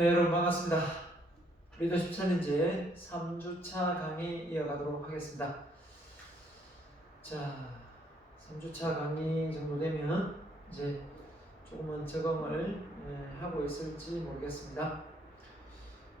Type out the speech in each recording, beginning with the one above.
네, 여러분 반갑습니다. 리더십 챌린지의 3주차 강의 이어가도록 하겠습니다. 자, 3주차 강의 정도 되면 이제 조금은 적응을 하고 있을지 모르겠습니다.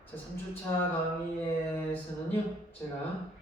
자, 3주차 강의에서는요, 제가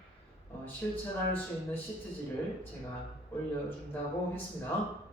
실천할 수 있는 시트지를 제가 올려준다고 했습니다.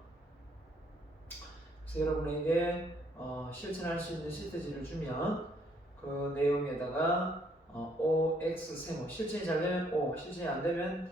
그래서 여러분에게 실천할 수 있는 시트지를 주면 그 내용에다가 OX 세모, 실천이 잘 되면 O, 실천이 안 되면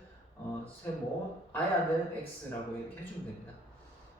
세모, 아예 안 되면 X라고 이렇게 해주면 됩니다.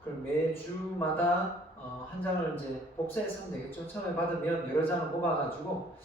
그럼 매주마다 한 장을 이제 복사해서 하면 되겠죠. 처음에 받으면 여러 장을 뽑아가지고,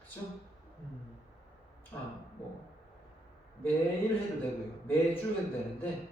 그죠? 뭐 매일 해도 되고요, 매주 해도 되는데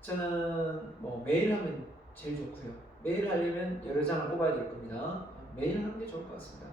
저는 뭐 매일 하면 제일 좋고요. 매일 하려면 여러 장을 뽑아야 될 겁니다. 매일 하는 게 좋을 것 같습니다.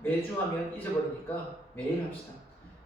매주 하면 잊어버리니까 매일 합시다.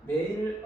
매일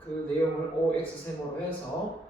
그 내용을 OX 세모로 해서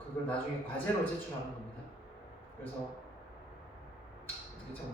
그걸 나중에 과제로 제출하는 겁니다. 그래서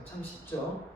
참 쉽죠.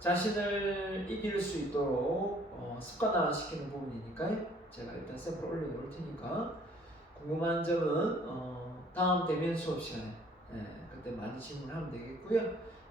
자신을 이길 수 있도록 습관화시키는 부분이니까요. 제가 일단 샘플 올려놓을 테니까 궁금한 점은 다음 대면 수업 시간에 그때 많이 질문하면 되겠고요.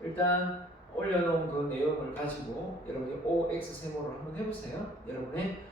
일단 올려놓은 그 내용을 가지고 여러분이 OX 세모를 한번 해보세요. 여러분의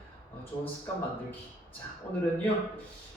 좋은 습관 만들기. 자, 오늘은요,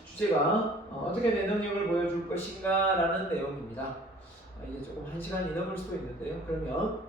주제가 어떻게 내 능력을 보여줄 것인가 라는 내용입니다. 이게 조금 1시간이 넘을 수도 있는데요. 그러면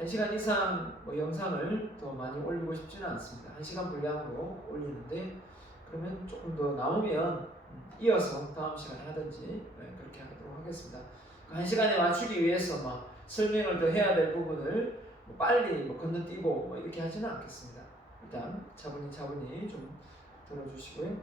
1시간 이상 영상을 더 많이 올리고 싶지는 않습니다. 1시간 분량으로 올리는데, 그러면 조금 더 남으면 이어서 다음 시간에 하든지 그렇게 하도록 하겠습니다. 1시간에 맞추기 위해서 막 설명을 더 해야 될 부분을 빨리 건너뛰고 이렇게 하지는 않겠습니다. 일단 차분히 좀 들어주시고요.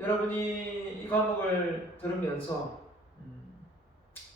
여러분이 이 과목을 들으면서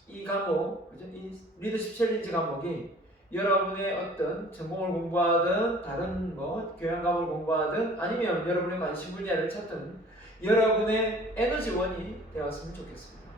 이 과목, 이 리더십 챌린지 과목이 여러분의 어떤 전공을 공부하든 다른 교양 과목을 공부하든 아니면 여러분의 관심 분야를 찾든 여러분의 에너지원이 되었으면 좋겠습니다.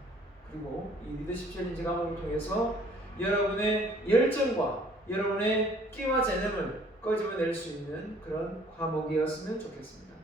그리고 이 리더십 챌린지 과목을 통해서 여러분의 열정과 여러분의 끼와 재능을 꺼집어낼 수 있는 그런 과목이었으면 좋겠습니다.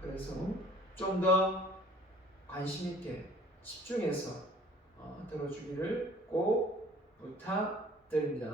그래서 좀 더 관심 있게 집중해서 들어주기를 꼭 부탁드립니다.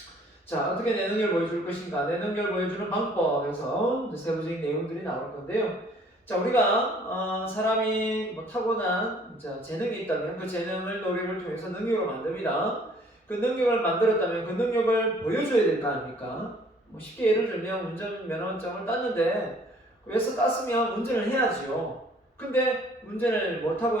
자, 어떻게 내 능력을 보여줄 것인가? 내 능력을 보여주는 방법에서 세부적인 내용들이 나올 건데요. 자, 우리가 사람이 타고난 재능이 있다면 그 재능을 노력을 통해서 능력을 만듭니다. 그 능력을 만들었다면 그 능력을 보여줘야 될 거 아닙니까? 쉽게 예를 들면 운전면허증을 땄는데 그래서 땄으면 운전을 해야지요. 근데 운전을 못하고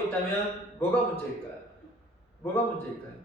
있다면 뭐가 문제일까요? 뭐가 문제일까요?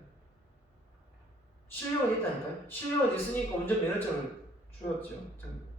실력은 있다니까요. 실력은 있으니까 운전면허증을 주었죠.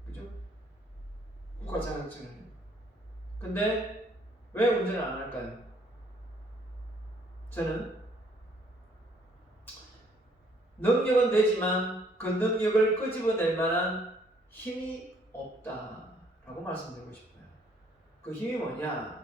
그죠? 국가자격증을. 근데 왜 운전을 안 할까요? 저는 능력은 되지만 그 능력을 끄집어낼 만한 힘이 없다라고 말씀드리고 싶어요. 그 힘이 뭐냐?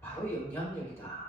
바로 영향력이다.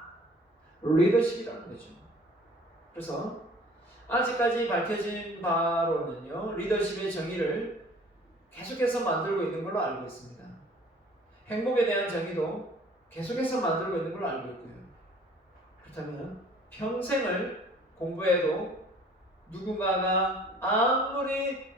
리더십이라는 거죠. 그래서 아직까지 밝혀진 바로는요, 리더십의 정의를 계속해서 만들고 있는 걸로 알고 있습니다. 행복에 대한 정의도 계속해서 만들고 있는 걸로 알고 있고요. 그렇다면 평생을 공부해도 누군가가 아무리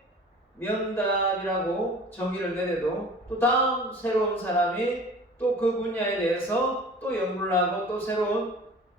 명답이라고 정의를 내려도 또 다음 새로운 사람이 또 그 분야에 대해서 또 연구를 하고 또 새로운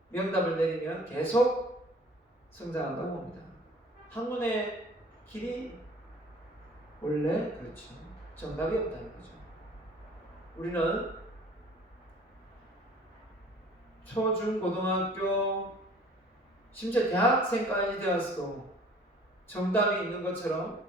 명답을 내리면 계속 성장한다고 봅니다. 학문의 길이 원래 그렇죠. 정답이 없다는 거죠. 우리는 초, 중, 고등학교, 심지어 대학생까지 되었어도 정답이 있는 것처럼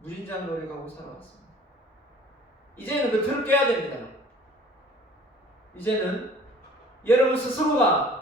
무진장 노력하고 살아왔습니다. 이제는 그 틀을 깨야 됩니다. 이제는 여러분 스스로가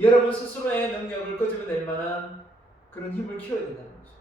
여러분 스스로의 능력을 끄집어낼 만한 그런 힘을 키워야 된다는 거죠.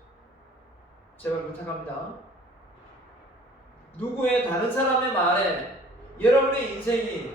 제발 부탁합니다. 누구의 다른 사람의 말에 여러분의 인생이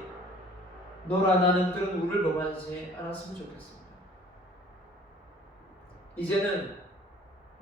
놀아나는 그런 우를 범하지 않았으면 좋겠습니다. 이제는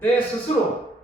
내 스스로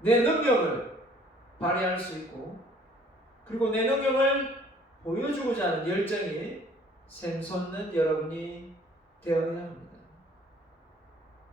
내 능력을 발휘할 수 있고, 그리고 내 능력을 보여주고자 하는 열정이 샘솟는 여러분이 되어야 합니다.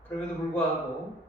그럼에도 불구하고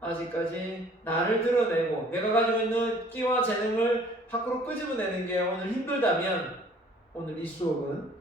아직까지 나를 드러내고 내가 가지고 있는 끼와 재능을 밖으로 끄집어내는 게 오늘 힘들다면, 오늘 이 수업은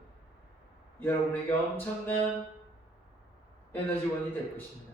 여러분에게 엄청난 에너지원이 될 것입니다.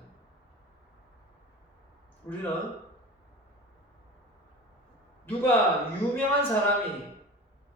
우리는 누가 유명한 사람이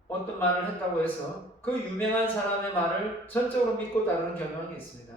어떤 말을 했다고 해서 그 유명한 사람의 말을 전적으로 믿고 따르는 경향이 있습니다.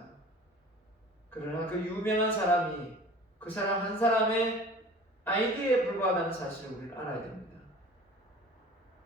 그러나 그 유명한 사람이 그 사람 한 사람의 아이디어에 불과하다는 사실을 우리는 알아야 됩니다.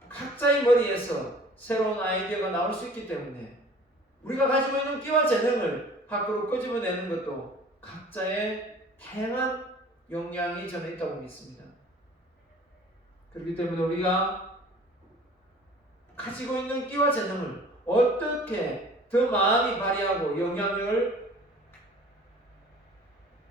각자의 머리에서 새로운 아이디어가 나올 수 있기 때문에 우리가 가지고 있는 끼와 재능을 밖으로 끄집어내는 것도 각자의 다양한 역량이 저는 있다고 믿습니다. 그렇기 때문에 우리가 가지고 있는 끼와 재능을 어떻게 더 많이 발휘하고 영향력을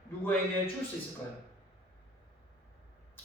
누구에게 줄 수 있을까요?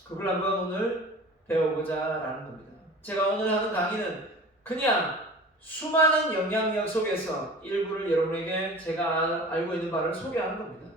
그걸 한번 오늘 배워보자 라는 겁니다. 제가 오늘 하는 강의는 그냥 수많은 영향력 속에서 일부를 여러분에게 제가 알고 있는 바를 소개하는 겁니다.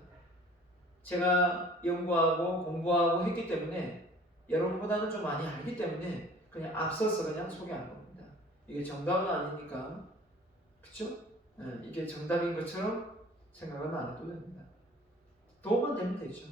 제가 연구하고 공부하고 했기 때문에 여러분보다는 좀 많이 알기 때문에 그냥 앞서서 그냥 소개하는 겁니다. 이게 정답은 아니니까, 그렇죠? 이게 정답인 것처럼 생각은 안 해도 됩니다. 도움은 되면 되죠.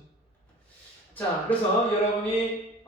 자, 그래서 여러분이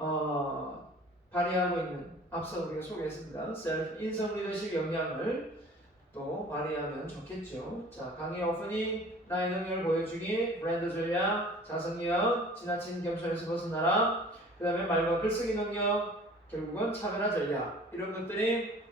발휘하고 있는, 앞서 우리가 소개했습니다. 셀프 인성 리더십 역량을 또 발휘하면 좋겠죠. 자, 강의 오프닝, 나의 능력을 보여주기, 브랜드 전략, 자성력, 지나친 겸손에서 벗어나라, 그 다음에 말과 글쓰기 능력, 결국은 차별화 전략, 이런 것들이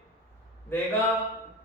내가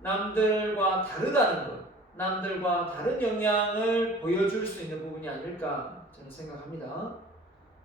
남들과 다르다는 것, 남들과 다른 역량을 보여줄 수 있는 부분이 아닐까 저는 생각합니다.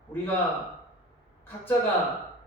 우리가 각자가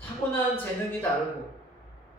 타고난 재능이 다르고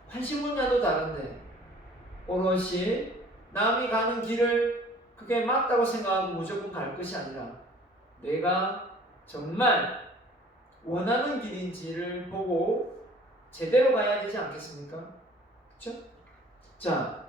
관심 분야도 다른데 오롯이 남이 가는 길을 그게 맞다고 생각하고 무조건 갈 것이 아니라 내가 정말 원하는 길인지를 보고 제대로 가야 되지 않겠습니까? 그렇죠? 자,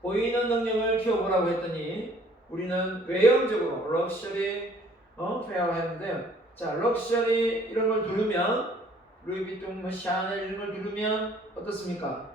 보이는 능력을 키워보라고 했더니 우리는 외형적으로 럭셔리 페어가 했는데요. 자, 럭셔리 이런 걸 두르면, 루이비통, 샤넬 이런 걸 두르면 어떻습니까?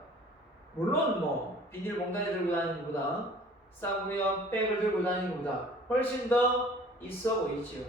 물론 비닐봉다리 들고 다니는 것보다, 싸구려 백을 들고 다니는 것보다 훨씬 더 있어 보이지요.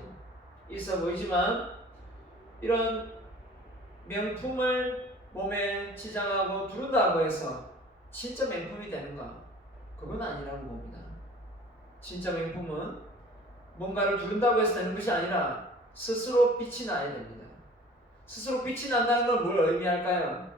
있어 보이지만 이런 명품을 몸에 치장하고 두른다고 해서 진짜 명품이 되는가? 그건 아니라고 봅니다. 진짜 명품은 뭔가를 두른다고 해서 되는 것이 아니라 스스로 빛이 나야 됩니다. 스스로 빛이 난다는 건 뭘 의미할까요?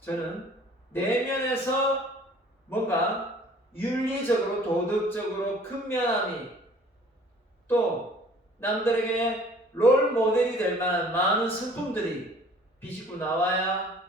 저는 내면에서 뭔가 윤리적으로 도덕적으로 근면함이, 또 남들에게 롤 모델이 될 만한 많은 성품들이 비집고 나와야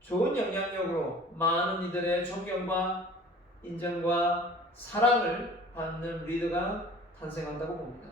좋은 영향력으로 많은 이들의 존경과 인정과 사랑을 받는 리더가 탄생한다고 봅니다.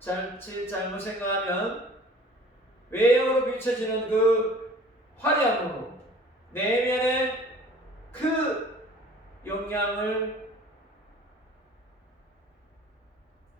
잘못 생각하면 외형으로 비춰지는 그 화려함으로 내면의 그 역량을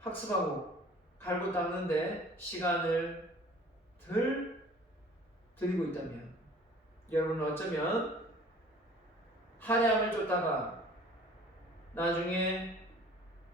학습하고 갈고 닦는데 시간을 덜 들이고 있다면 여러분은 어쩌면 화려함을 쫓다가 나중에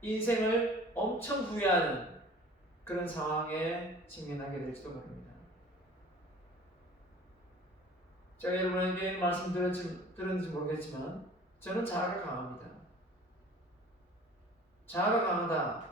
인생을 엄청 후회하는 그런 상황에 직면하게 될지도 모릅니다. 제가 여러분에게 말씀 들었는지 모르겠지만 저는 자아가 강합니다. 자아가 강하다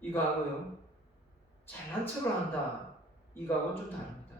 이거하고요, 잘난 척을 한다 이거하고는 좀 다릅니다.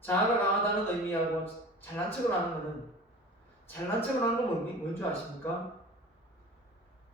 자아가 강하다는 의미하고 잘난 척을 하는 것은, 잘난 척을 하는 건 뭔지 아십니까?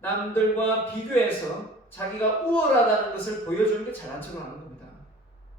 남들과 비교해서 자기가 우월하다는 것을 보여주는 게 잘난 척을 하는 겁니다.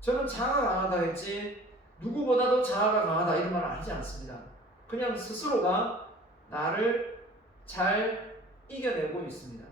저는 자아가 강하다 했지 누구보다도 자아가 강하다 이런 말을 하지 않습니다. 그냥 스스로가 나를 잘 이겨내고 있습니다.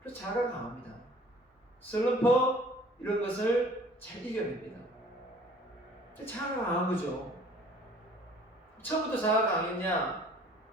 그래서 자아가 강합니다. 슬럼프 이런 것을 잘 이겨냅니다. 자아가 강한 거죠. 처음부터 자아가 강했냐?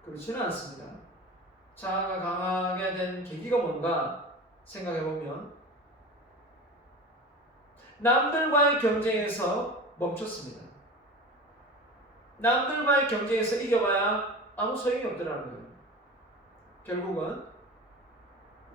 그렇지는 않습니다. 자아가 강하게 된 계기가 뭔가 생각해보면 남들과의 경쟁에서 멈췄습니다. 남들과의 경쟁에서 이겨봐야 아무 소용이 없더라는 거예요. 결국은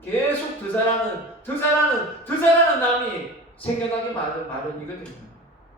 계속 더 잘하는 남이 생겨나기 마련이거든요.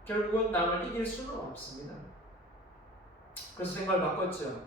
결국은 남을 이길 수는 없습니다. 그래서 생각을 바꿨죠.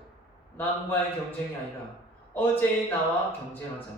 남과의 경쟁이 아니라 어제의 나와 경쟁하자.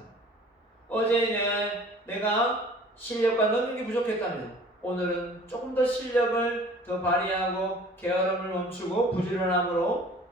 어제의 내가 실력과 능력이 부족했다면 오늘은 조금 더 실력을 더 발휘하고 게으름을 멈추고 부지런함으로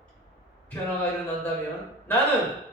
변화가 일어난다면 나는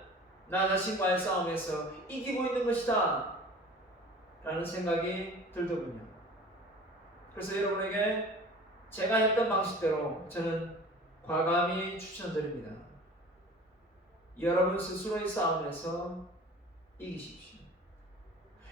나 자신과의 싸움에서 이기고 있는 것이다 라는 생각이 들더군요. 그래서 여러분에게 제가 했던 방식대로 저는 과감히 추천드립니다. 여러분 스스로의 싸움에서 이기십시오.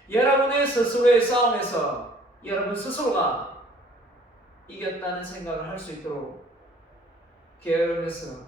여러분의 스스로의 싸움에서 여러분 스스로가 이겼다는 생각을 할 수 있도록 게으름에서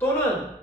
또는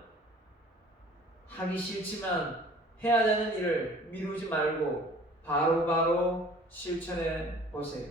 하기 싫지만 해야 되는 일을 미루지 말고 바로바로 실천해 보세요.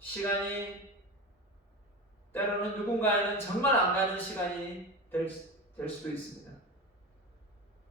시간이 때로는 누군가에는 정말 안 가는 시간이 될 수도 있습니다.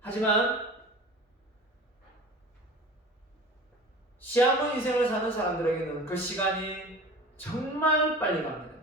하지만 시한부 인생을 사는 사람들에게는 그 시간이 정말 빨리 갑니다.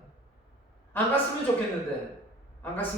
안 갔으면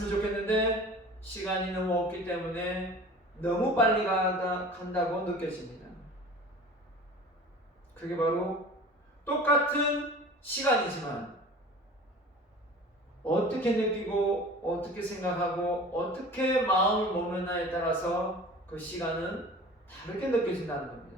좋겠는데 시간이 너무 없기 때문에 너무 빨리 간다고 느껴집니다. 그게 바로 똑같은 시간이지만 어떻게 느끼고 어떻게 생각하고 어떻게 마음을 먹느냐에 따라서 그 시간은 다르게 느껴진다는 겁니다.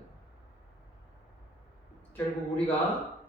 결국 우리가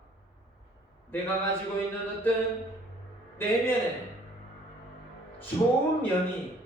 내가 가지고 있는 어떤 내면에 좋은 면이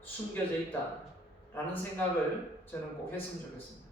숨겨져 있다라는 생각을 저는 꼭 했으면 좋겠습니다.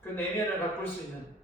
그 내면을 가꿀 수 있는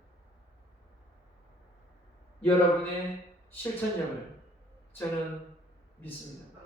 여러분의 실천력을 저는 믿습니다.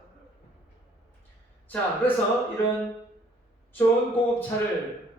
자, 그래서 이런 좋은 고급차를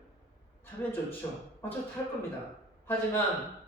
타면 좋죠. 저 탈 겁니다. 하지만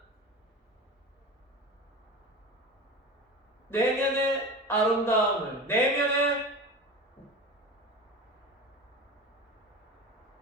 내면의 아름다움을, 내면의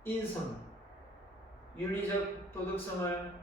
인성, 윤리적 도덕성을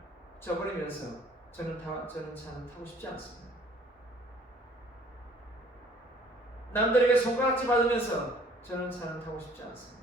저버리면서 저는 차는 타고 싶지 않습니다. 남들에게 손가락질 받으면서 저는 차는 타고 싶지 않습니다.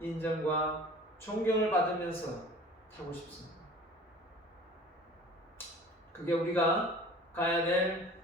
인정과 존경을 받으면서 타고 싶습니다. 그게 우리가 가야 될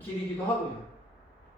길이기도 하고요.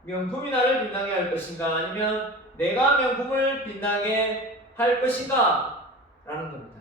명품이 나를 빛나게 할 것인가 아니면 내가 명품을 빛나게 할 것인가 라는 겁니다.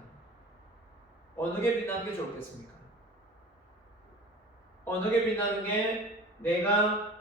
어느 게 빛나는 게 좋겠습니까? 어느 게 빛나는 게 내가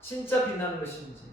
진짜 빛나는 것인지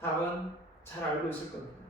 답은 잘 알고 있을 겁니다.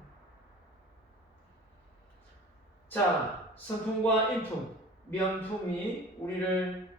자, 성품과 인품, 명품이 우리를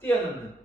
뛰어넘는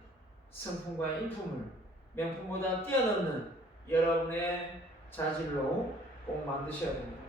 성품과 인품을 명품보다 뛰어넘는 여러분의 자질로 꼭 만드셔야 됩니다.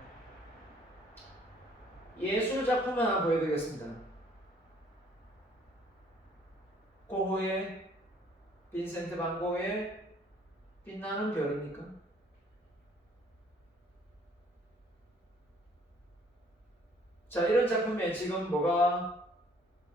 예술 작품 하나 보여드리겠습니다. 고흐의 빈센트 반 고흐의 빛나는 별입니까? 자, 이런 작품에 지금 뭐가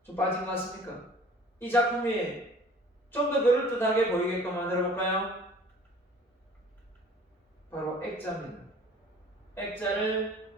좀 빠진 것 같습니까? 이 작품이 좀 더 그럴듯하게 보이게끔 만들어 볼까요? 바로 액자입니다. 액자를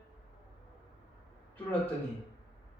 둘렀더니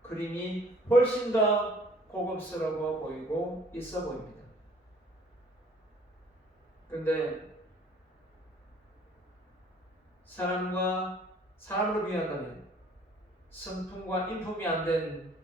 그림이 훨씬 더 고급스러워 보이고 있어 보입니다. 근데 사람으로 비유한다면 성품과 인품이 안 된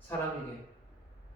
사람에게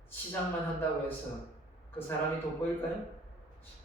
치장만 한다고 해서 그 사람이 돋보일까요?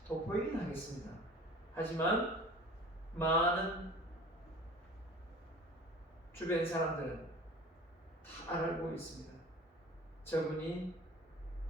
돋보이긴 하겠습니다. 하지만 많은 주변 사람들은 다 알고 있습니다. 저분이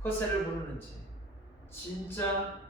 허세를 부르는지 진짜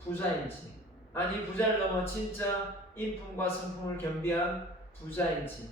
부자인지 아니 부자를 넘어 진짜 인품과 성품을 겸비한 부자인지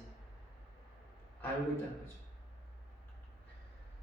알고 있다는 거죠.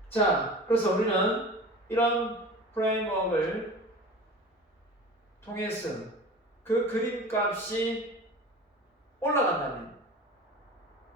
자, 그래서 우리는 이런 프레임워크를 통해서 그 그림값이 올라간다면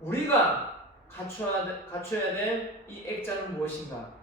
우리가 갖춰야 될 이 액자는 무엇인가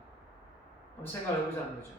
한번 생각해 보자는 거죠.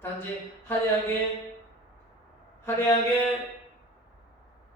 단지 화려하게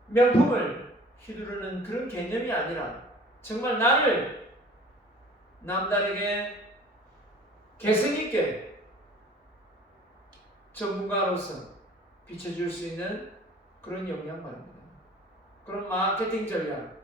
명품을 휘두르는 그런 개념이 아니라 정말 나를 남다르게 개성있게 전문가로서 비춰줄 수 있는 그런 역량 말입니다. 그런 마케팅 전략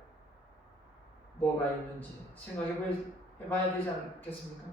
뭐가 있는지 생각해봐야 되지 않겠습니까?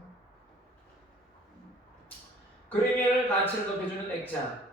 그림의 가치를 높여주는 액자,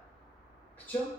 그쵸?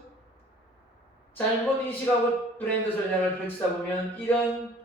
잘못 인식하고 브랜드 전략을 펼치다 보면 이런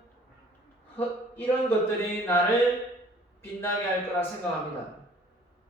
것들이 나를 빛나게 할 거라 생각합니다.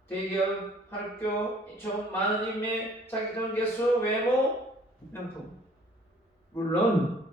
대기업, 학교, 좀 많은 인맥, 자기돈 개수, 외모, 명품. 물론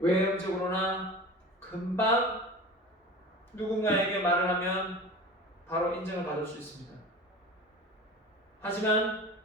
외형적으로나 금방 누군가에게 말을 하면 바로 인정을 받을 수 있습니다. 하지만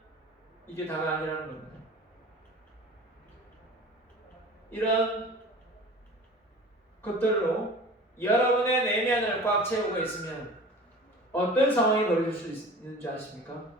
이게 다가 아니라는 겁니다. 이런 것들로 여러분의 내면을 꽉 채우고 있으면 어떤 상황이 벌어질 수 있는지 아십니까?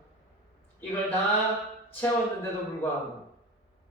이걸 다 채웠는데도 불구하고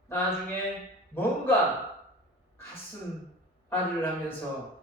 나중에 뭔가 가슴 아리를 하면서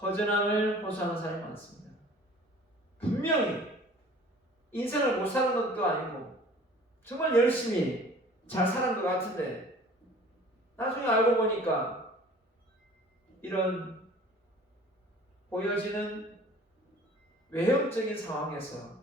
허전함을 호소하는 사람이 많습니다. 분명히 인생을 못 사는 것도 아니고 정말 열심히 잘 살은 것 같은데 나중에 알고 보니까 이런 보여지는 외형적인 상황에서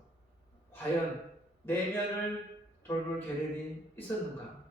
과연 내면을 돌볼 계략이 있었는가?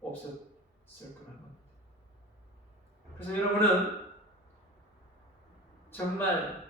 없었을 거라는 겁니다. 그래서 여러분은 정말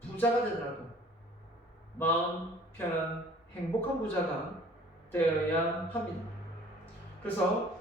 부자가 되더라도 마음 편한 행복한 부자가 되어야 합니다. 그래서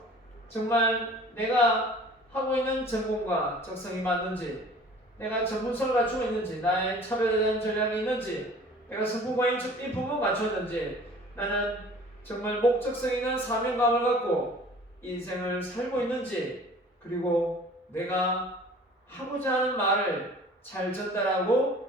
정말 내가 하고 있는 전공과 적성이 맞는지, 내가 전문성을 갖추고 있는지, 나의 차별에 대한 전략이 있는지, 내가 성품과 인품을 갖췄는지, 나는 정말 목적성 있는 사명감을 갖고 인생을 살고 있는지, 그리고 내가 하고자 하는 말을 잘 전달하고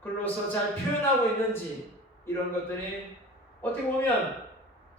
글로서 잘 표현하고 있는지, 이런 것들이 어떻게 보면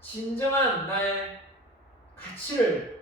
진정한 나의 가치를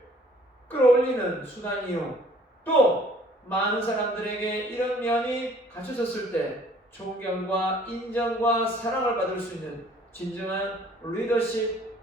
끌어올리는 수단이요. 또 많은 사람들에게 이런 면이 갖춰졌을 때 존경과 인정과 사랑을 받을 수 있는 진정한 리더십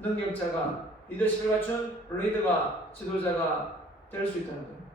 능력자가, 리더십을 갖춘 리더가, 지도자가 될 수 있다는 거예요.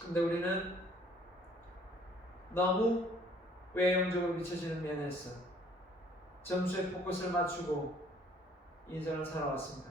근데 우리는 너무 외형적으로 비춰지는 면에서 점수에 포커스를 맞추고 인생을 살아왔습니다.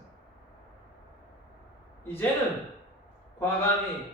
이제는 과감히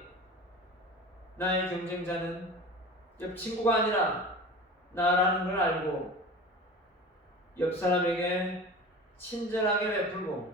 나의 경쟁자는 옆 친구가 아니라 나라는 걸 알고 옆 사람에게 친절하게 베풀고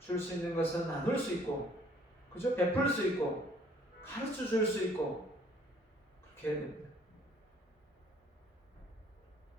줄 수 있는 것은 나눌 수 있고, 그죠? 베풀 수 있고 가르쳐 줄 수 있고 그렇게 해야 됩니다.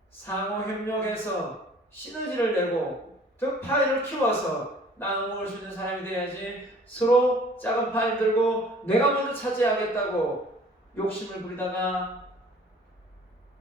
상호 협력해서 시너지를 내고 더 파일을 키워서 나눠 먹을 수 있는 사람이 돼야지, 서로 작은 파일 들고 내가 먼저 차지하겠다고 욕심을 부리다가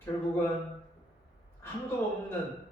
결국은 아무도 못 먹는,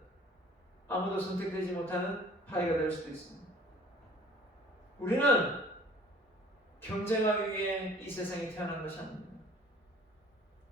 아무도 선택되지 못하는 파이가 될 수도 있습니다. 우리는 경쟁하기 위해 이 세상에 태어난 것이 아닙니다.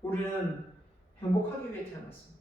우리는 행복하기 위해 태어났습니다.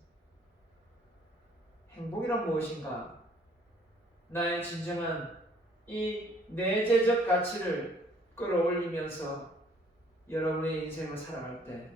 행복이란 무엇인가? 나의 진정한 이 내재적 가치를 끌어올리면서 여러분의 인생을 살아갈 때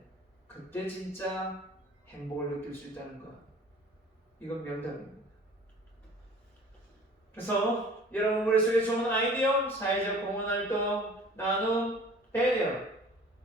그때 진짜 행복을 느낄 수 있다는 것, 이건 명답입니다. 그래서 여러분 머릿속에 좋은 아이디어, 사회적 공헌활동, 나눔, 배려,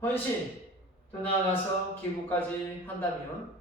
헌신, 더 나아가서 기부까지 한다면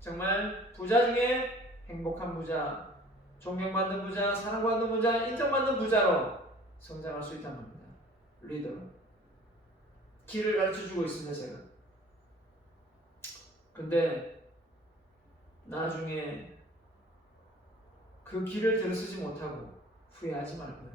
정말 부자 중에 행복한 부자, 존경받는 부자, 사랑받는 부자, 인정받는 부자로 성장할 수 있다는 겁니다. 리더로 길을 가르쳐주고 있습니다. 제가. 근데 나중에 그 길을 들어서지 못하고 후회하지 말고요.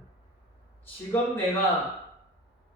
지금 내가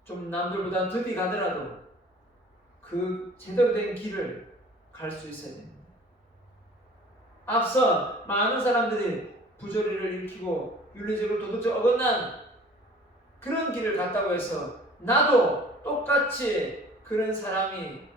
좀 남들보다 더디 가더라도 그 제대로 된 길을 갈 수 있어야 됩니다. 앞서 많은 사람들이 부조리를 일으키고 윤리적으로 도덕적 어긋난 그런 길을 갔다고 해서 나도 똑같이 그런 사람이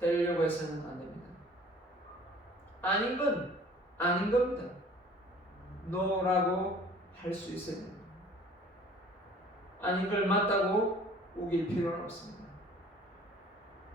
되려고 해서는 안 됩니다. 아닌 건 아닌 겁니다. 노라고 할 수 있어야 됩니다. 아닌 걸 맞다고 우길 필요는 없습니다.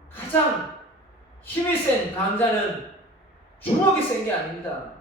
가장 힘이 센 강자는 주먹이 센 게 아닙니다.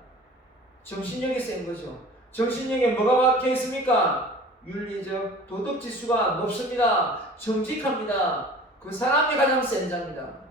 정신력이 센 거죠. 정신력에 뭐가 박혀 있습니까? 윤리적 도덕 지수가 높습니다. 정직합니다. 그 사람이 가장 센 자입니다.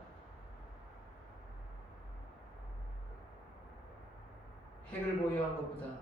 핵을 보유한 것보다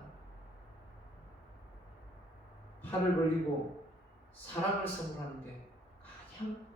팔을 벌리고 사랑을 선물하는 게 가장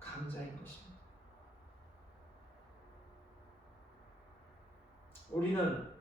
강자인 것입니다. 우리는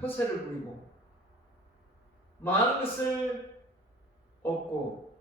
허세를 부리고 많은 것을 얻고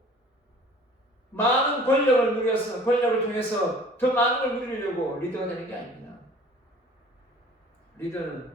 많은 권력을 누려서 권력을 통해서 더 많은 걸 누리려고 리더가 되는 게 아닙니다. 리더는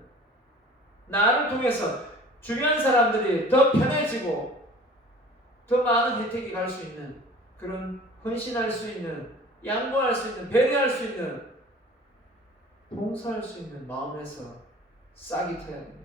나를 통해서 주변 사람들이 더 편해지고 더 많은 혜택이 갈 수 있는 그런 헌신할 수 있는 양보할 수 있는 배려할 수 있는 봉사할 수 있는 마음에서 싹이 트여야 됩니다.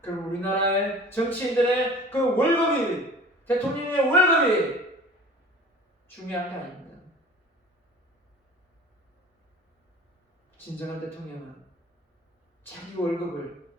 그럼 우리나라의 정치인들의 그 월급이 대통령의 월급이 중요한 게 아닙니다. 진정한 대통령은 자기 월급을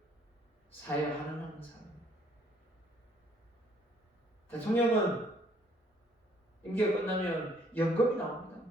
사회에 환원하는 사람입니다. 대통령은 임기가 끝나면 연금이 나옵니다.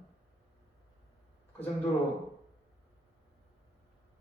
그 정도로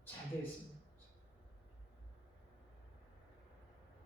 잘 되어 있습니다.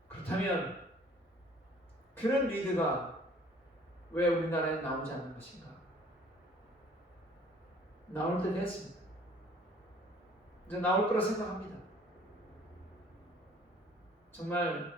그렇다면 그런 리더가 왜 우리나라에 나오지 않는 것인가? 나올 때 됐습니다. 이제 나올 거라 생각합니다. 정말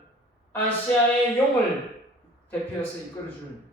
아시아의 용을 대표해서 이끌어줄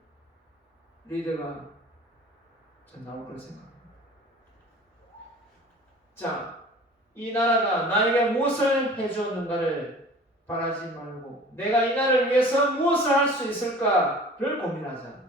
리더가 전 나올 거라 생각합니다. 자, 이 나라가 나에게 무엇을 해주었는가를 바라지 말고 내가 이 나라를 위해서 무엇을 할 수 있을까를 고민하자.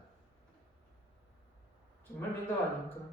정말 명답 아닙니까?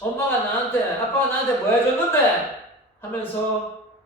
엄마가 나한테, 아빠가 나한테 뭐 해줬는데? 하면서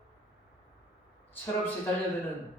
철없이 달려드는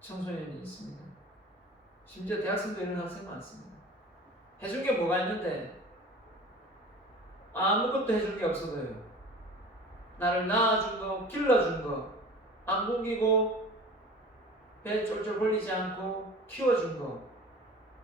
청소년이 있습니다. 심지어 대학생도 이런 학생 많습니다. 해준 게 뭐가 있는데 아무것도 해줄 게 없어서요. 나를 낳아준 거, 길러준 거, 안 굶기고 배 쫄쫄 벌리지 않고 키워준 거,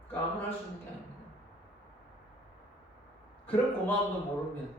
그 아무나 할 수 있는 게 아닙니다. 그런 고마움도 모르면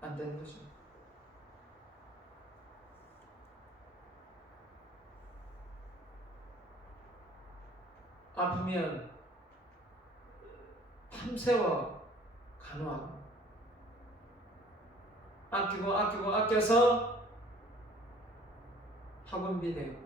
안 되는 거죠. 아프면 밤새워 간호하고 아껴서 학원비 내고,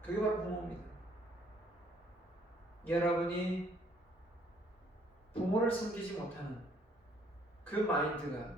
그게 바로 부모입니다. 여러분이 부모를 섬기지 못하는 그 마인드가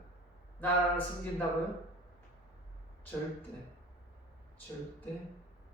나라를 섬긴다고요? 절대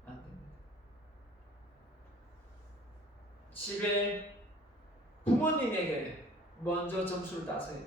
안 됩니다. 집에 부모님에게 먼저 점수를 따세요.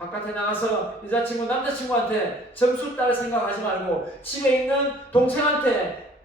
바깥에 나가서 여자친구, 남자친구한테 점수 딸 생각하지 말고 집에 있는 동생한테,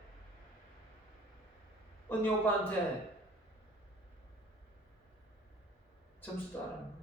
언니, 오빠한테 점수 따라는 거예요.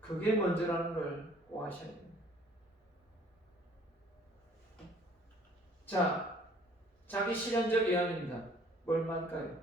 그게 먼저라는 걸 꼭 아셔야 됩니다. 자, 자기 실현적 예언입니다. 뭘 말까요?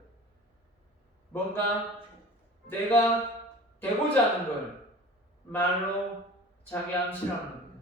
뭔가 내가 되고자 하는 걸 말로 자기 암시라는 겁니다.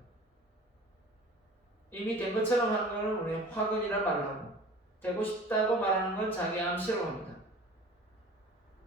이미 된 것처럼 하는 것은 우리는 화근이라 말을 하고, 되고 싶다고 말하는 건 자기 암시라고 합니다.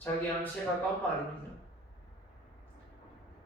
자기 암시에 가까운 말입니다.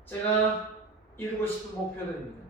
제가 이루고 싶은 목표들입니다.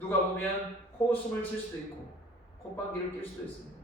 누가 보면 코웃음을 칠 수도 있고 콧방귀를 낄 수도 있습니다.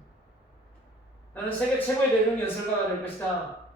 나는 세계 최고의 대중 연설가가 될 것이다.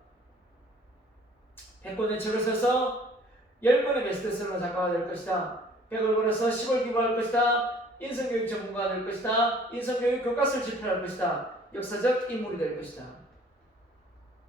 100권의 책을 써서 10권의 베스트셀러 작가가 될 것이다. 100을 벌어서 10을 기부할 것이다. 인성교육 전문가가 될 것이다. 인성교육 교과서를 집필할 것이다. 역사적 인물이 될 것이다.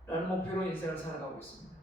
라는 목표로 인생을 살아가고 있습니다.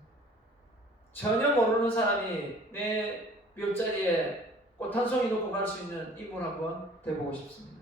전혀 모르는 사람이 내 묘자리에 꽃 한 송이 놓고 갈 수 있는 인물 한번 돼보고 싶습니다.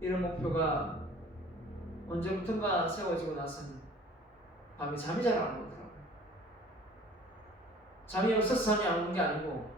이런 목표가 언제부턴가 세워지고 나서는 밤에 잠이 잘 안 오더라고요. 잠이 없어서 잠이 안 오는 게 아니고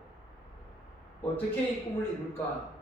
어떻게 이 꿈을 이룰까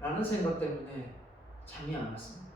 라는 생각 때문에 잠이 안 왔습니다.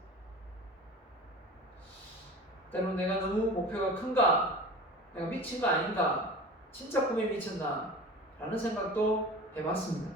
때로는 내가 너무 목표가 큰가, 내가 미친 거 아닌가, 진짜 꿈에 미쳤나 라는 생각도 해봤습니다.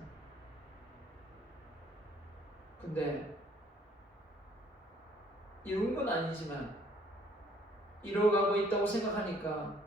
근데 이룬 건 아니지만 이뤄가고 있다고 생각하니까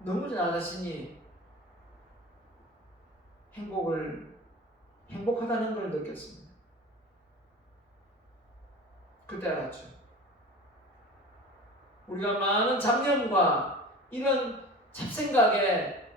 너무 나 자신이 행복하다는 걸 느꼈습니다. 그때 알았죠. 우리가 많은 잡념과 이런 잡생각에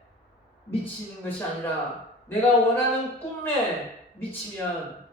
미치는 것이 아니라 내가 원하는 꿈에 미치면,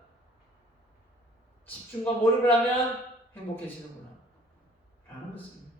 집중과 몰입을 하면 행복해지는구나 라는 것입니다.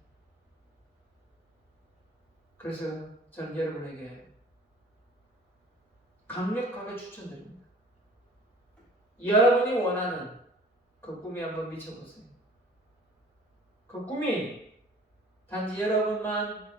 그래서 저는 여러분에게 강력하게 추천드립니다. 여러분이 원하는 그 꿈에 한번 미쳐보세요. 그 꿈이 단지 여러분만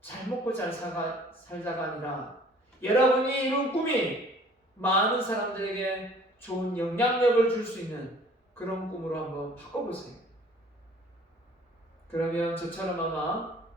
잘 먹고 잘 살자가 아니라 여러분이 이룬 꿈이 많은 사람들에게 좋은 영향력을 줄 수 있는 그런 꿈으로 한번 바꿔보세요. 그러면 저처럼 아마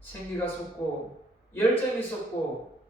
생기가 솟고 열정이 솟고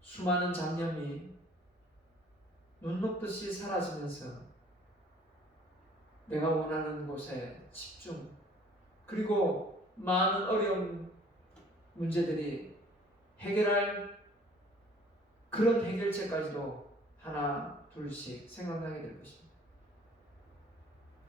수많은 잡념이 눈 녹듯이 사라지면서 내가 원하는 곳에 집중, 그리고 많은 어려운 문제들이 해결할 그런 해결책까지도 하나 둘씩 생각나게 될 것입니다.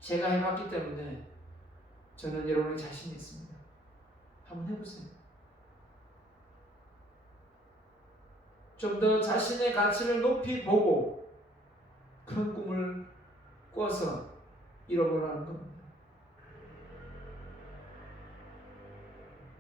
제가 해봤기 때문에 저는 여러분의 자신이 있습니다. 한번 해보세요. 좀 더 자신의 가치를 높이 보고 큰 꿈을 꿔서 이뤄보라는 겁니다.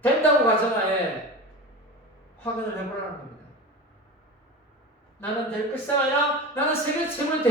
된다고 가정하에 확인을 해보라는 겁니다. 나는 될 것이다 아니라 나는 세계 최고의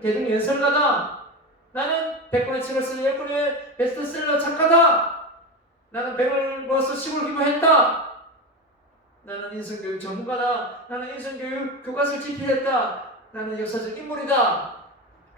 대중 연설가다. 나는 100권의 책을 쓰는 10권의 베스트셀러 작가다. 나는 100을 벌어서 10을 기부했다. 나는 인성교육 전문가다. 나는 인성교육 교과서를 집필했다. 나는 역사적 인물이다.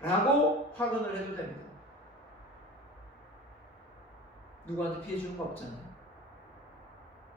라고 확언을 해도 됩니다. 누구한테 피해 주는 거 없잖아요.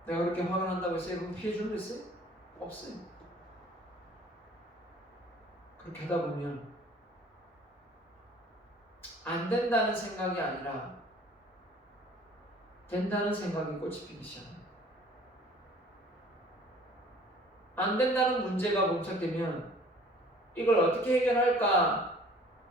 내가 그렇게 확언한다고 해서 여러분 피해 주는 거 있어요? 없어요. 그렇게 하다 보면 안 된다는 생각이 아니라 된다는 생각이 꽃이 피기 시작합니다. 안 된다는 문제가 봉착되면 이걸 어떻게 해결할까?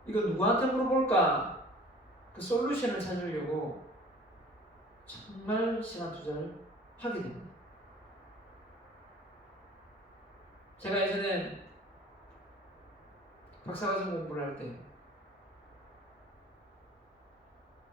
이거 누구한테 물어볼까? 그 솔루션을 찾으려고 정말 시간 투자를 하게 됩니다. 제가 예전에 박사과정 공부를 할 때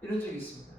이런 적이 있습니다.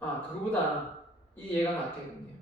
그거보다 이 얘가 낫겠군요.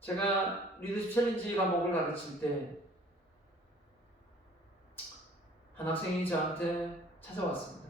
제가 리더십 챌린지 과목을 가르칠 때 한 학생이 저한테 찾아왔습니다.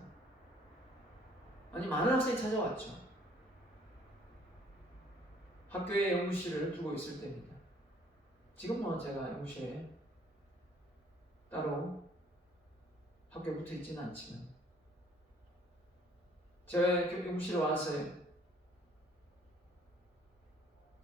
아니, 많은 학생이 찾아왔죠. 학교에 연구실을 두고 있을 때입니다. 지금은 제가 연구실에 따로 학교에 붙어 있지는 않지만 제가 연구실에 와서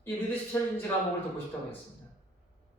이 리더십 챌린지 과목을 듣고 싶다고 했습니다.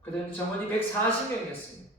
그때는 정원이 140명이었습니다.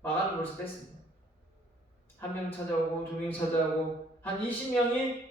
마감이 벌써 됐습니다. 한 명 찾아오고 2명 찾아오고 한 20명이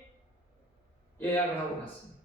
예약을 하고 갔습니다.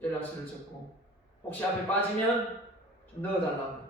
연락처를 적고 혹시 앞에 빠지면 좀 넣어달라고.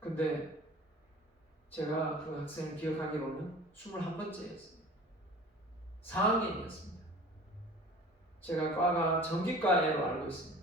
근데 제가 그 학생을 기억하기로는 21번째였습니다. 4학년이었습니다. 제가 과가 전기과로 알고 있습니다.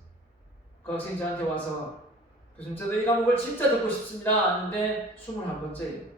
그 학생이 저한테 와서 교수님, 저도 이 과목을 진짜 듣고 싶습니다 하는데 21번째예요.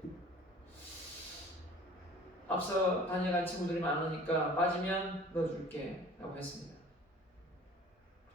앞서 다녀간 친구들이 많으니까 빠지면 넣어줄게 라고 했습니다.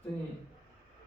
그랬더니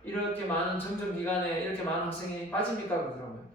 이렇게 많은 정정기간에 이렇게 많은 학생이 빠집니까? 그러더라고요.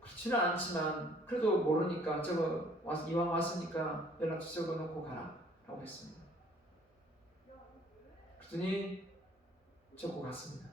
그렇지는 않지만 그래도 모르니까 이왕 왔으니까 연락처 적어놓고 가라 라고 했습니다. 그랬더니 적고 갔습니다.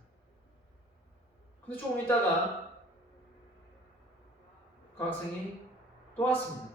근데 조금 있다가 그 학생이 또 왔습니다.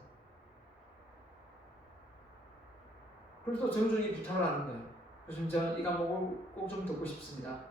그래서 또 정중히 부탁을 하는 거예요. 교수님, 저 이 과목을 꼭 좀 듣고 싶습니다.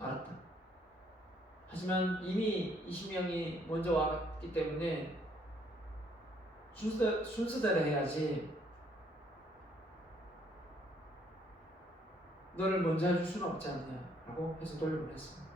알았다. 하지만 이미 20명이 먼저 왔기 때문에 순서대로 해야지 너를 먼저 해줄 수는 없지 않냐라고 해서 돌려보냈습니다.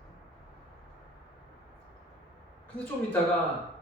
근데 좀 있다가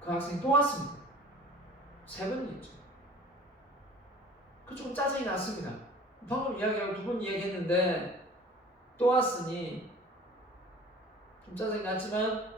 그 학생이 또 왔습니다. 3번이었죠. 그 조금 짜증이 났습니다. 방금 이야기하고 2번 이야기했는데 또 왔으니 좀 짜증이 났지만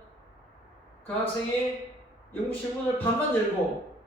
그 학생이 연구실 문을 반만 열고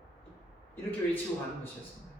이렇게 외치고 가는 것이었습니다.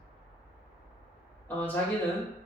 아마 자기는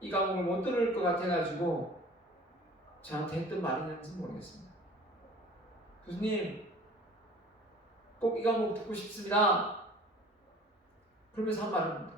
이 과목을 못 들을 것 같아가지고 저한테 했던 말이었는지 모르겠습니다. 교수님, 꼭 이 과목 듣고 싶습니다. 그러면서 한 말입니다.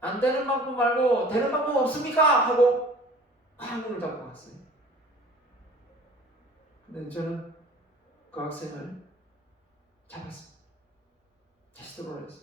안 되는 방법 말고 되는 방법 없습니까? 하고 문을 닫고 갔어요. 근데 저는 그 학생을 잡았습니다. 다시 들어오랬어요.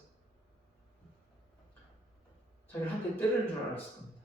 자기를 한 대 때리는 줄 알았을 겁니다.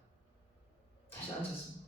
다시 앉혔습니다.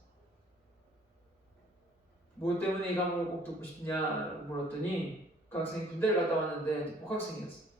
뭐 때문에 이 과목을 꼭 듣고 싶냐 물었더니 그 학생이 군대를 갔다 왔는데 복학생이었어요.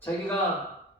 자기가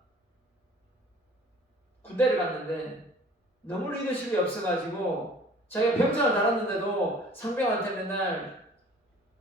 군대를 갔는데 너무 리더십이 없어가지고 자기가 병장을 달았는데도 상병한테 맨날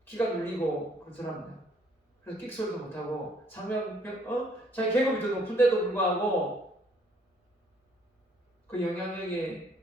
기가 눌리고 그러더랍니다. 그래서 끽소리도 못하고 자기 계급이 더 높은데도 불구하고 그 영향력이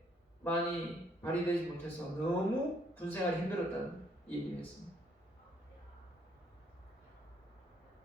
많이 발휘되지 못해서 너무 군생활이 힘들었다는 얘기를 했습니다.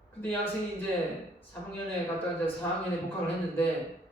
근데 이 학생이 이제 3학년에 갔다가 이제 4학년에 복학을 했는데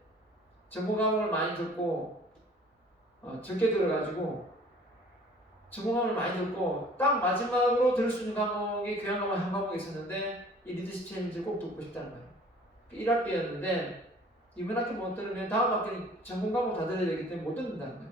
전공 과목을 많이 듣고 적게 들어가지고 전공 과목을 많이 듣고 딱 마지막으로 들을 수 있는 과목이 교양 과목 한 과목이 있었는데 이 리더십 챌린지를 꼭 듣고 싶다는 거예요. 1학기였는데 이번 학기 못 들으면 다음 학기는 전공 과목 다 들어야 되기 때문에 못 듣는다는 거예요.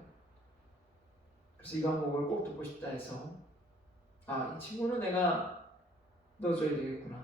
그래서 이 과목을 꼭 듣고 싶다 해서 이 친구는 내가 넣어줘야 되겠구나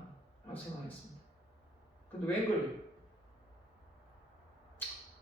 라고 생각했습니다. 근데 웬걸요?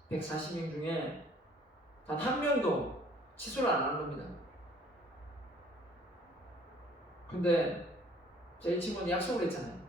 140명 중에 단 한 명도 취소를 안 한 겁니다. 근데 제 이 친구는 약속을 했잖아요.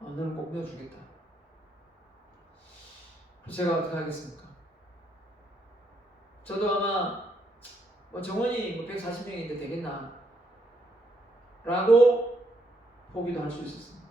너는 꼭 넣어주겠다. 그래서 제가 어떻게 하겠습니까? 저도 아마 정원이 140명인데 되겠나 라고 포기도 할 수 있었습니다.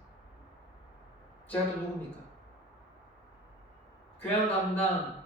제가 또 누굽니까? 교양 담당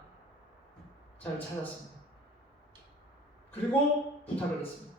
잘 찾았습니다. 그리고 부탁을 했습니다.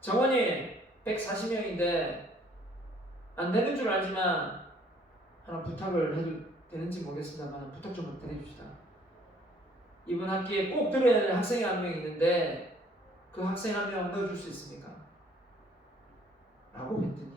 정원이 140명인데 안 되는 줄 알지만 하나 부탁을 해도 되는지 모르겠습니다만 부탁 좀 부탁해 줍시다. 이번 학기에 꼭 들어야 될 학생이 한 명 있는데 그 학생 한 명 넣어줄 수 있습니까? 라고 했더니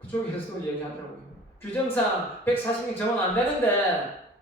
그쪽에서 얘기하더라고요. 규정상 140명 정원 안 되는데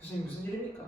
교수님 무슨 일입니까?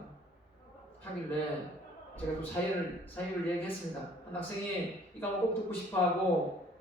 하길래 제가 또 사유를 얘기했습니다. 한 학생이 이 과목 꼭 듣고 싶어하고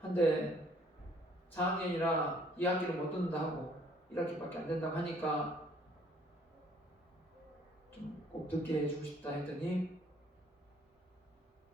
한데 4학년이라 2학기를 못 듣는다 하고 1학기밖에 안 된다고 하니까 좀 꼭 듣게 해주고 싶다 했더니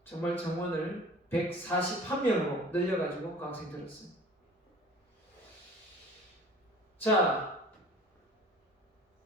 정말 정원을 141명으로 늘려가지고 그 학생이 들었어요. 자,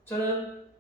저는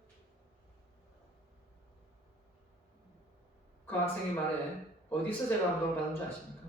그 학생의 말에 어디서 제가 감동을 받은 줄 아십니까?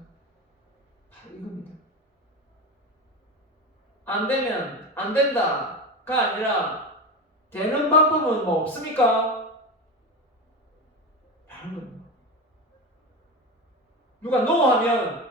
바로 이겁니다. 안 되면 안 된다가 아니라 되는 방법은 뭐 없습니까? 라는 겁니다. 누가 NO 하면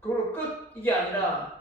그걸로 끝 이게 아니라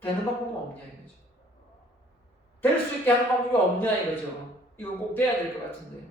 되는 방법은 없냐 이거죠. 될 수 있게 하는 방법이 없냐 이거죠. 이건 꼭 돼야 될 것 같은데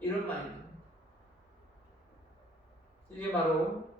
이런 마인드. 이게 바로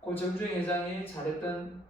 고 정주행 회장이 잘했던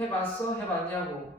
해봤어? 해봤냐고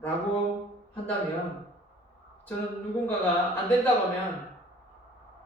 라고 한다면 저는 누군가가 안 된다고 하면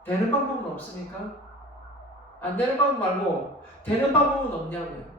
되는 방법은 없습니까? 안 되는 방법 말고 되는 방법은 없냐고요.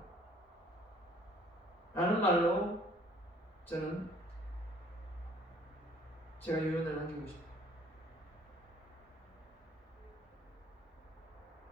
라는 말로 저는 제가 유언을 남기고 싶어요.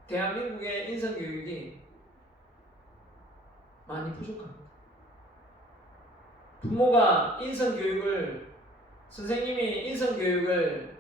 대한민국의 인성교육이 많이 부족합니다. 부모가 인성교육을 선생님이 인성교육을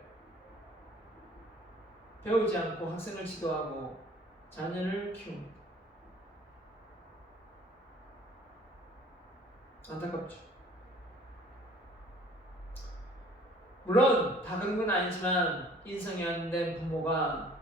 배우지 않고 학생을 지도하고 자녀를 키웁니다. 안타깝죠. 물론 다 그런 건 아니지만 인성이 안 된 부모가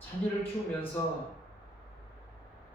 자녀를 키우면서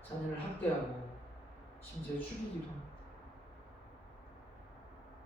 자녀를 학대하고 심지어 죽이기도 합니다.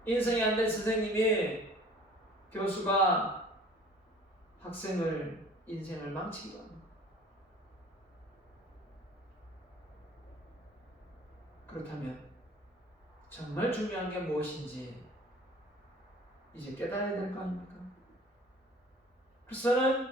인성이 안 된 선생님이 교수가 학생을 인생을 망치기도 합니다. 그렇다면 정말 중요한 게 무엇인지 이제 깨달아야 될 거 아닙니까? 그래서는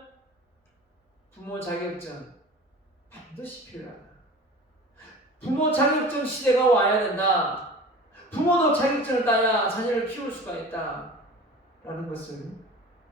부모 자격증 반드시 필요하다. 부모 자격증 시대가 와야 된다. 부모도 자격증을 따야 자녀를 키울 수가 있다. 라는 것을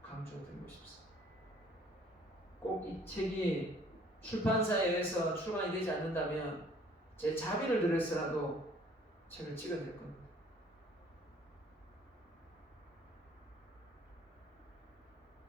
강조드리고 싶습니다. 꼭 이 책이 출판사에 의해서 출간이 되지 않는다면 제 자비를 들여서라도 책을 찍어낼 겁니다.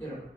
여러분,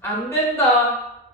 안 된다.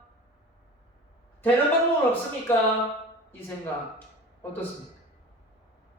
되는 방법은 없습니까? 이 생각 어떻습니까?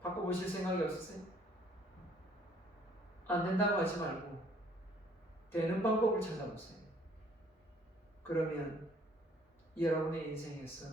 바꿔보실 생각이 없으세요? 안 된다고 하지 말고 되는 방법을 찾아보세요. 그러면 여러분의 인생에서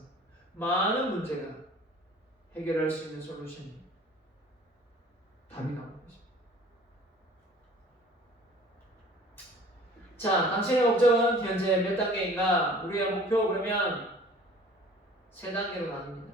많은 문제가 해결할 수 있는 솔루션이 답이 나오는 것입니다. 자, 당신의 목적은 현재 몇 단계인가? 우리의 목표 그러면 3단계로 나눕니다.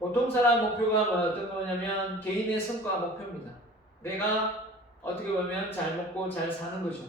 보통 사람 목표가 어떤 거냐면 개인의 성과 목표입니다. 내가 어떻게 보면 잘 먹고 잘 사는 거죠.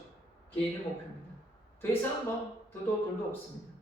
개인의 목표입니다. 더 이상 더도 둘도 없습니다.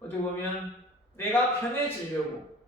어떻게 보면 내가 편해지려고,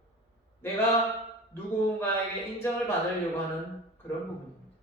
내가 누군가에게 인정을 받으려고 하는 그런 부분입니다.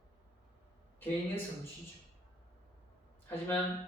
개인의 성취죠. 하지만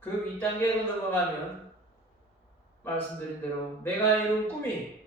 그 윗단계로 넘어가면 말씀드린 대로 내가 이룬 꿈이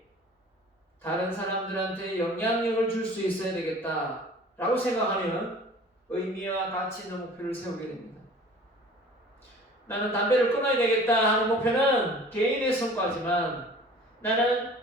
다른 사람들한테 영향력을 줄 수 있어야 되겠다 라고 생각하면 의미와 가치 있는 목표를 세우게 됩니다. 나는 담배를 끊어야 되겠다 하는 목표는 개인의 성과지만 나는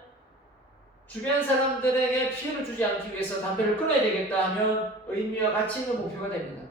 주변 사람들에게 피해를 주지 않기 위해서 담배를 끊어야 되겠다 하면 의미와 가치 있는 목표가 됩니다.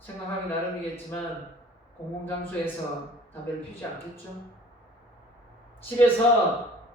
생각하기 나름이겠지만 공공장소에서 담배를 피우지 않겠죠. 집에서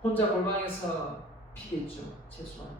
혼자 골방에서 피겠죠. 최소한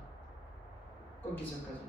끊기 전까지.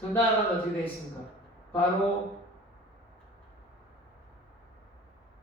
더 나아가면 어떻게 되어 있습니까? 바로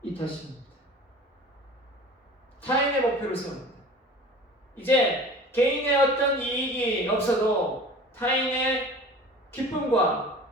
이 탓입니다. 타인의 목표를 세웁니다. 이제 개인의 어떤 이익이 없어도 타인의 기쁨과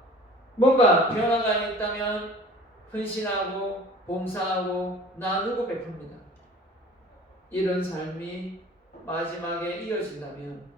뭔가 변화가 있다면 헌신하고 봉사하고 나누고 베풉니다. 이런 삶이 마지막에 이어진다면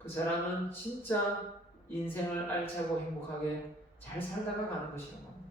그 사람은 진짜 인생을 알차고 행복하게 잘 살다가 가는 것이라고 합니다.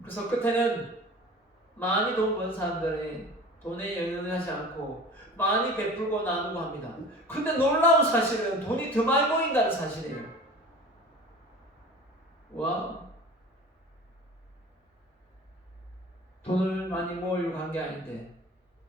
그래서 끝에는 많이 돈 번 사람들이 돈에 연연하지 않고 많이 베풀고 나누고 합니다. 근데 놀라운 사실은 돈이 더 많이 모인다는 사실이에요. 와, 돈을 많이 모으려고 한 게 아닌데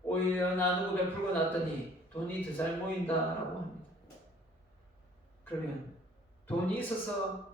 오히려 나누고 베풀고 났더니 돈이 더 잘 모인다라고 합니다. 그러면 돈이 있어서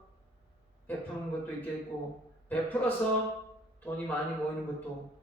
베푸는 것도 있겠고 베풀어서 돈이 많이 모이는 것도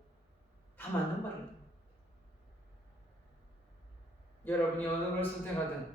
다 맞는 말입니다. 여러분이 어느 걸 선택하든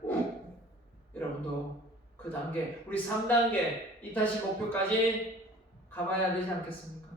여러분도 그 단계, 우리 3단계 이타시 목표까지 가봐야 되지 않겠습니까?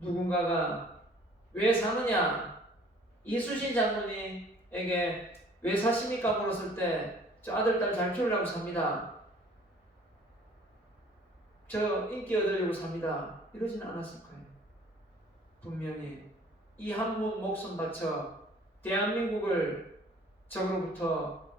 누군가가 왜 사느냐? 이수신 장로님에게 왜 사십니까? 물었을 때 저 아들, 딸 잘 키우려고 삽니다. 저 인기 얻으려고 삽니다. 이러진 않았을 거예요. 분명히 이 한 몸 목숨 바쳐 대한민국을 적으로부터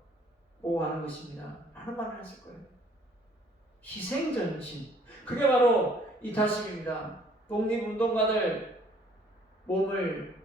보호하는 것입니다. 라는 말을 했을 거예요. 희생전심. 그게 바로 이타심입니다. 독립운동가들 몸을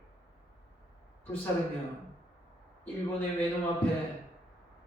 불사르며 일본의 외놈 앞에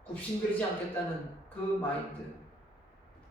굽신거리지 않겠다는 그 마인드.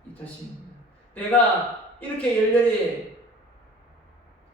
이타심입니다. 내가 이렇게 열렬히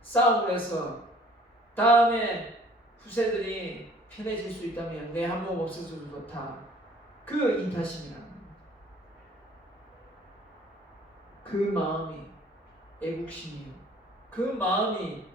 싸움을 해서 다음에 후세들이 편해질 수 있다면 내 한 몸 없어져도 좋다. 그 이타심이라는 겁니다. 그 마음이 애국심이요. 그 마음이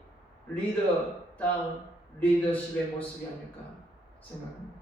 리더다운 리더십의 모습이 아닐까 생각합니다.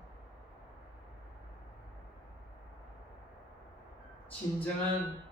진정한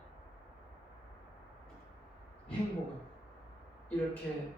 행복은 이렇게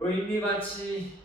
의미가치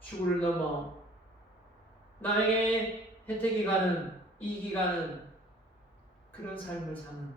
추구를 넘어 나에게 혜택이 가는 이익이 가는 그런 삶을 사는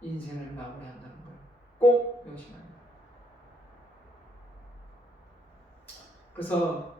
인생을 마무리한다는 걸 꼭 명심합니다. 그래서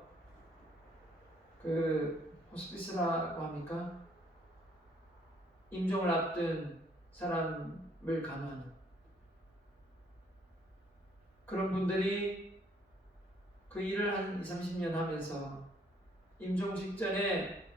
그 호스피스라고 합니까? 임종을 앞둔 사람을 감하는 그런 분들이 그 일을 한 20-30년 하면서 임종 직전에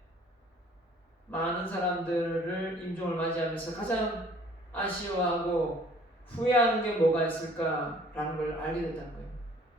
많은 사람들을 임종을 맞이하면서 가장 아쉬워하고 후회하는 게 뭐가 있을까라는 걸 알게 됐다는 거예요.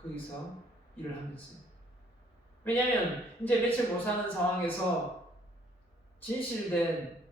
거기서 일을 하면서. 왜냐하면 이제 며칠 못 사는 상황에서 진실된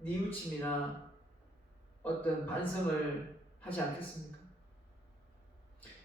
뉘우침이나 어떤 반성을 하지 않겠습니까?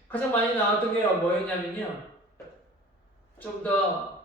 가장 많이 나왔던 게 뭐였냐면요. 좀 더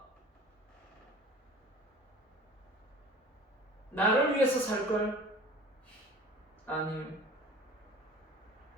나를 위해서 살 걸? 아니요.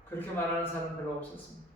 그렇게 말하는 사람 별로 없었습니다.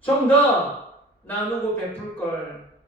좀 더 나누고 베풀 걸,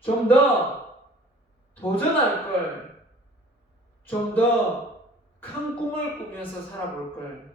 좀 더 도전할 걸, 좀 더 큰 꿈을 꾸면서 살아볼 걸,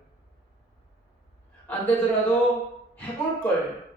안 되더라도 해볼 걸.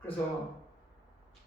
그래서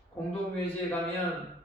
공동묘지에 가면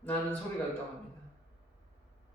나는 소리가 있다고 합니다.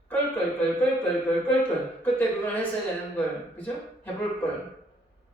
끌끌끌끌끌끌끌끌. 그때 그걸 했어야 되는 걸, 그죠? 해볼 걸.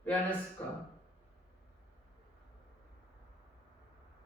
왜 안 했을까?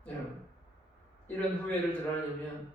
여러분, 이런 후회를 덜하려면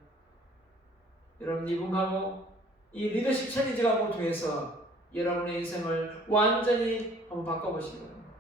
여러분 이분하고 이 리더십 챌린지가 모토해서 여러분의 인생을 완전히 한번 바꿔보시기 바랍니다.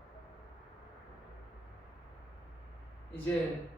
이제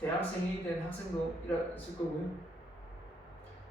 대학생이 된 학생도 있을 거고요.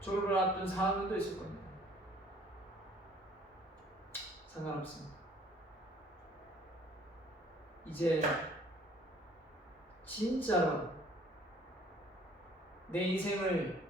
졸업을 앞둔 사학년도 있을 겁니다. 상관없습니다. 이제 진짜로 내 인생을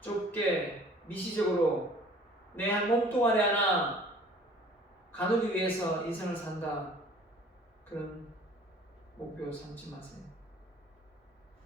좁게 미시적으로 내 한 몸뚱아리 하나 가누기 위해서 인생을 산다. 그런 목표 삼지 마세요.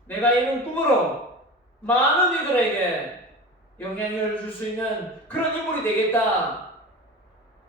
내가 이룬 꿈으로 많은 이들에게 영향을 줄 수 있는 그런 인물이 되겠다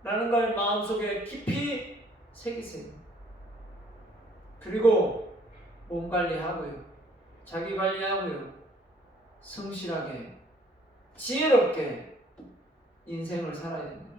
라는 걸 마음속에 깊이 새기세요. 그리고 몸 관리하고요, 자기 관리하고요, 성실하게 지혜롭게 인생을 살아야 됩니다.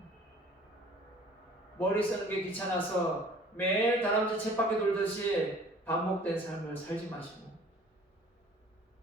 머리 쓰는 게 귀찮아서 매일 다람쥐 쳇바퀴 돌듯이 반복된 삶을 살지 마시고,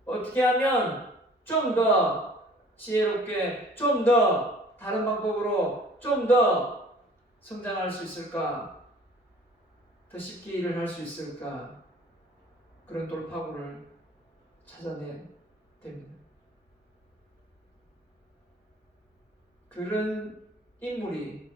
어떻게 하면 좀 더 지혜롭게, 좀 더 다른 방법으로 좀 더 성장할 수 있을까, 더 쉽게 일을 할 수 있을까, 그런 돌파구를 찾아내야 됩니다. 그런 인물이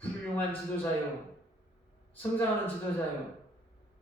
훌륭한 지도자요, 성장하는 지도자요,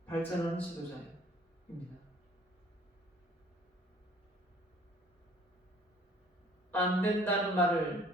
발전하는 지도자입니다. 안 된다는 말을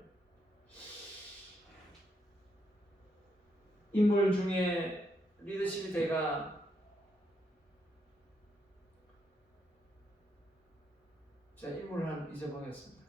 인물 중에 리더십이 제가 인물을 한 잊어보겠습니다.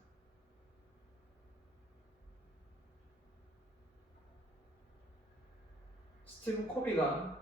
스티븐 코비가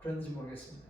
그런지 모르겠습니다.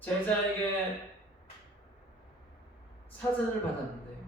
제자에게 사전을 받았는데,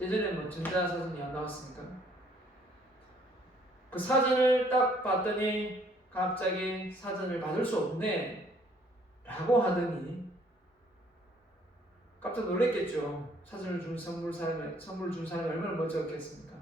예전에 뭐 전자사전이 안 나왔으니까 그 사전을 딱 봤더니 갑자기 사전을 받을 수 없네 라고 하더니 깜짝 놀랐겠죠. 사전을 준 선물 준 사람이 얼마나 멋졌겠습니까?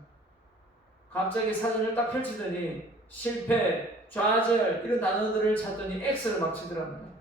갑자기 사전을 딱 펼치더니 실패, 좌절 이런 단어들을 찾더니 X를 막 치더랍니다.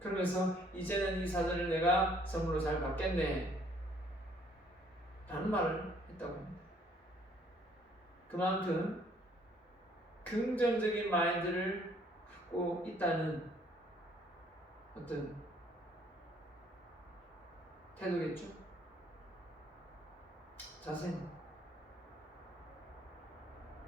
그러면서 이제는 이 사전을 내가 선물로 잘 받겠네 라는 말을 했다고 합니다. 그만큼 긍정적인 마인드를 갖고 있다는 어떤 태도겠죠. 자세는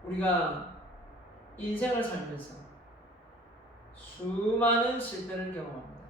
우리가 인생을 살면서 수많은 실패를 경험합니다.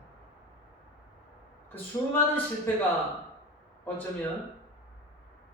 그 수많은 실패가 어쩌면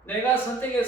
내가 선택한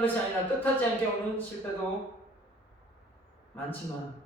것이 아니라 뜻하지 않게 오는 실패도 많지만,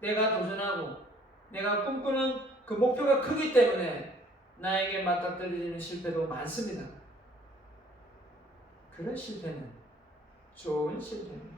내가 도전하고 내가 꿈꾸는 그 목표가 크기 때문에 나에게 맞닥뜨리는 실패도 많습니다. 그런 실패는 좋은 실패입니다.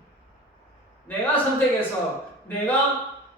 내가 선택해서 내가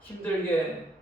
힘들게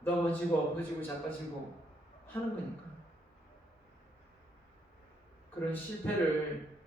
넘어지고 엎어지고 자빠지고 하는 거니까. 그런 실패를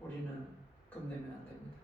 우리는 겁내면 안 됩니다.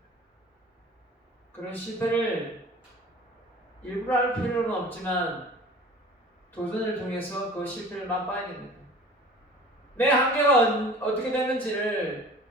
그런 실패를 일부러 할 필요는 없지만 도전을 통해서 그 실패를 맛봐야 됩니다. 내 한계가 어떻게 되는지를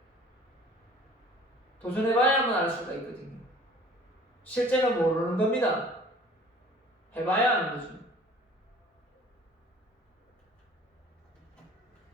도전해봐야만 알 수가 있거든요. 실제는 모르는 겁니다. 해봐야 하는 거죠.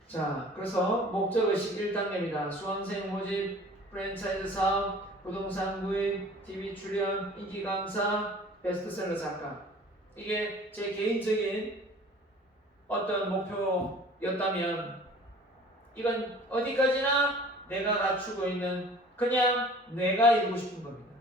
자, 그래서 목적의식 1단계입니다. 수강생 모집, 프랜차이즈 사업, 부동산 구입, TV 출연, 인기 강사, 베스트셀러 작가. 이게 제 개인적인 어떤 목표였다면 이건 어디까지나 내가 갖추고 있는 그냥 내가 이루고 싶은 겁니다.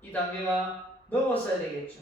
이 단계가 넘었어야 되겠죠.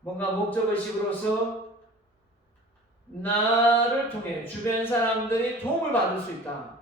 뭔가 목적의식으로서 나를 통해 주변 사람들이 도움을 받을 수 있다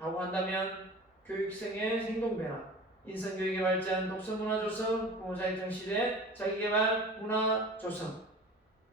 라고 한다면 교육생의 행동 변화, 인성교육에 발전, 독서문화조성, 부모자유통 시대, 자기개발, 문화조성,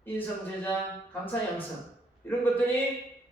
인성제자, 강사 양성 이런 것들이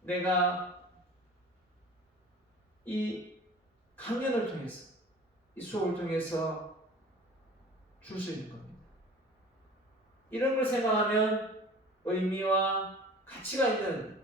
내가 이 강연을 통해서 이 수업을 통해서 줄 수 있는 겁니다. 이런 걸 생각하면 의미와 가치가 있는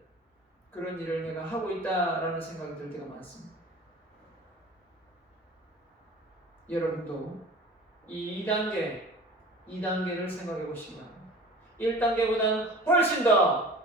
그런 일을 내가 하고 있다라는 생각이 들 때가 많습니다. 여러분도 이 2단계를 생각해 보시기 바랍니다. 1단계보다는 훨씬 더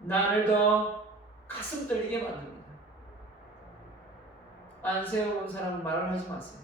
나를 더 가슴 떨리게 만듭니다. 안 세워본 사람은 말을 하지 마세요.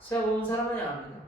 세워본 사람은 압니다.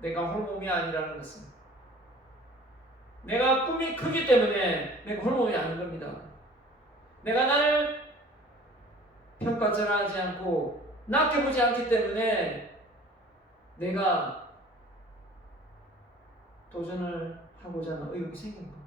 내가 홀몸이 아니라는 것은 내가 꿈이 크기 때문에 내가 홀몸이 아닌 겁니다. 내가 나를 평가절하지 않고 낮게 보지 않기 때문에 내가 도전을 하고자 하는 의욕이 생긴 거.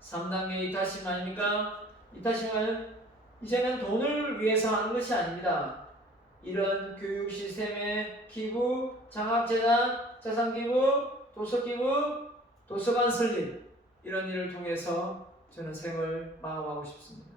3단계 이타심 아닙니까? 이타심은 이제는 돈을 위해서 하는 것이 아닙니다. 이런 교육 시스템의 기부, 장학재단, 자산기부, 도서기부, 도서관 설립 이런 일을 통해서 저는 생을 마감하고 싶습니다.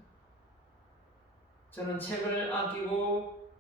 저는 책을 아끼고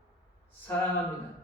사랑합니다.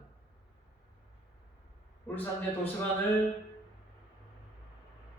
울산대 도서관을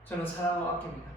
저는 사랑하고 아낍니다.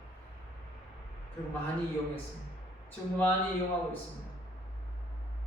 그리고 많이 이용했습니다. 지금도 많이 이용하고 있습니다.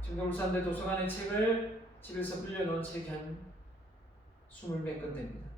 지금도 울산대 도서관의 책을 집에서 빌려놓은 책이 한 20몇 권 됩니다.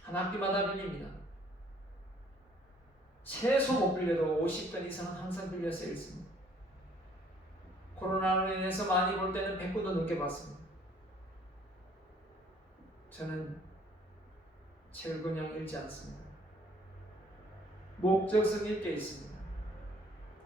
한 학기마다 빌립니다. 최소 못 빌려도 50권 이상은 항상 빌려서 읽습니다. 코로나로 인해서 많이 볼 때는 100권도 넘게 봤습니다. 저는 책을 그냥 읽지 않습니다. 목적성 있게 있습니다.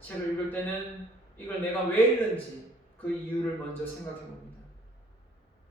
책을 읽을 때는 이걸 내가 왜 읽는지 그 이유를 먼저 생각해 봅니다.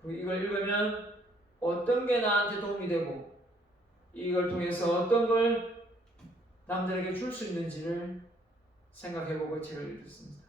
그리고 이걸 읽으면 어떤 게 나한테 도움이 되고 이걸 통해서 어떤 걸 남들에게 줄 수 있는지를 생각해 보고 책을 읽습니다.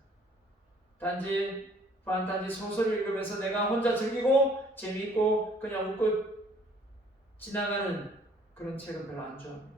단지 판타지 소설을 읽으면서 내가 혼자 즐기고 재미있고 그냥 웃고 지나가는 그런 책은 별로 안 좋아합니다.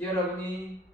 여러분이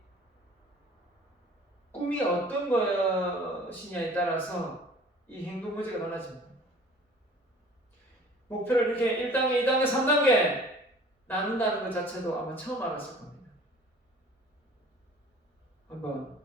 꿈이 어떤 것이냐에 따라서 이 행동 거지가 달라집니다. 목표를 이렇게 1단계, 2단계, 3단계 나눈다는 것 자체도 아마 처음 알았을 겁니다. 한번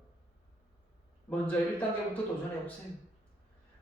먼저 1단계부터 도전해 보세요.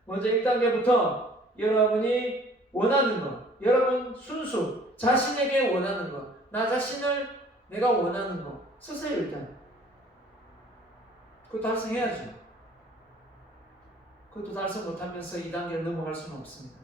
먼저 1단계부터 여러분이 원하는 것, 여러분 순수, 자신에게 원하는 것, 나 자신을 내가 원하는 것 쓰세요. 일단 그거 달성해야죠. 그것도 달성 못하면서 2단계를 넘어갈 수는 없습니다.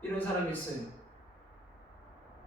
이런 사람이 있어요.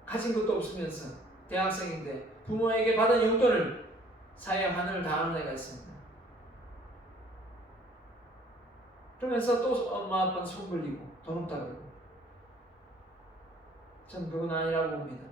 가진 것도 없으면서 대학생인데 부모에게 받은 용돈을 사회에 환원을 다하는 애가 있습니다. 그러면서 또 엄마 아빠는 손 벌리고 돈 없다 그러고. 전 그건 아니라고 봅니다.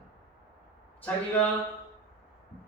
자기가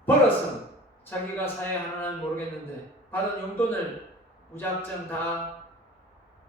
벌어서 자기가 사회에 환원하면 모르겠는데 받은 용돈을 무작정 다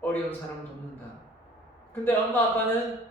어려운 사람을 돕는다. 근데 엄마 아빠는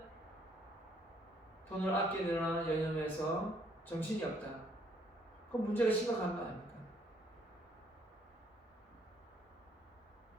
돈을 아끼느라 연연해서 정신이 없다. 그럼 문제가 심각한 거 아닙니까?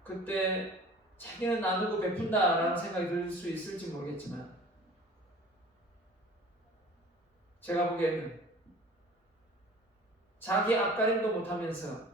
그때 자기는 나누고 베푼다라는 생각이 들 수 있을지 모르겠지만 제가 보기에는 자기 앞가림도 못하면서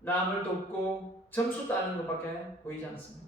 남을 돕고 점수 따는 것밖에 보이지 않습니다.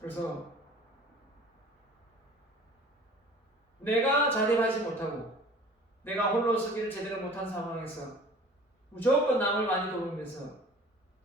그래서 내가 자립하지 못하고 내가 홀로 서기를 제대로 못한 상황에서 무조건 남을 많이 도우면서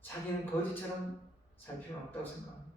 자기는 거지처럼 살 필요는 없다고 생각합니다.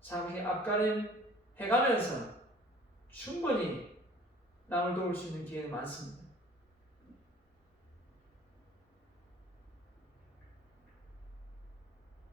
자기 앞가림 해가면서 충분히 남을 도울 수 있는 기회는 많습니다.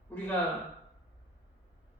우리가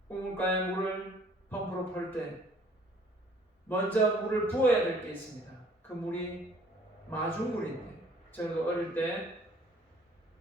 우물가에 물을 펌프로 펄 때 먼저 물을 부어야 될 게 있습니다. 그 물이 마중물인데, 저도 어릴 때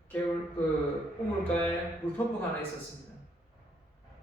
개울 그 우물가에 물펌프가 하나 있었습니다.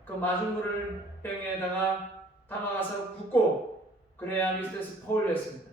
그 마중물을 병에다가 담아가서 붓고 그래야 밑에서 퍼올렸습니다.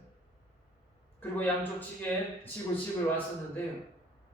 그리고 양쪽 지게 집을 왔었는데요.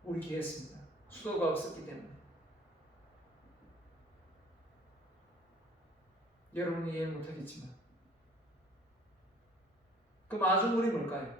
물이 귀했습니다. 수도가 없었기 때문에. 여러분이 이해 못하겠지만 그 마중물이 뭘까요?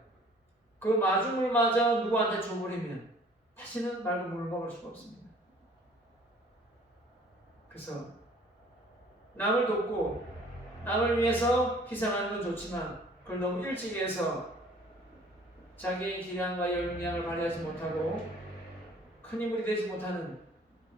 그 마중물마저 누구한테 줘버리면 다시는 맑은 물을 먹을 수가 없습니다. 그래서 남을 돕고 남을 위해서 희생하는 건 좋지만 그걸 너무 일찍 해서 자기의 기량과 역량을 발휘하지 못하고 큰 인물이 되지 못하는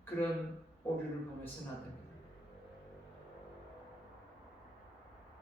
그런 오류를 범해서는 안 됩니다.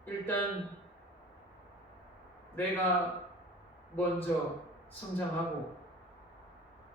일단 내가 먼저 성장하고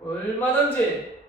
얼마든지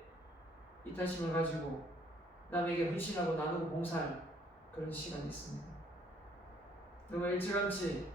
이타심을 가지고 남에게 헌신하고 나누고 봉사할 그런 시간이 있습니다. 너무 일찌감치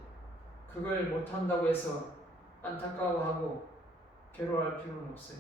그걸 못한다고 해서 안타까워하고 괴로워할 필요는 없어요.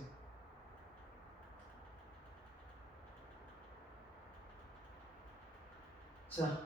자,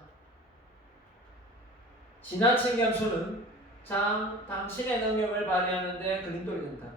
지나친 겸손은 당신의 능력을 발휘하는 데 걸림돌이 된다.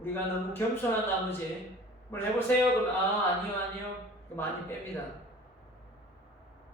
우리가 너무 겸손한 나머지 뭘 해보세요? 그러면 아니요 많이 뺍니다.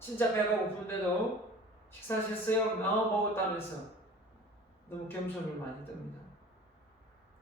진짜 배가 고픈데도 식사하셨어요? 먹었다면서 너무 겸손을 많이 뜹니다.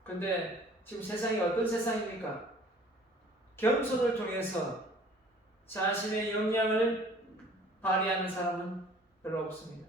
근데 지금 세상이 어떤 세상입니까? 겸손을 통해서 자신의 역량을 발휘하는 사람은 별로 없습니다.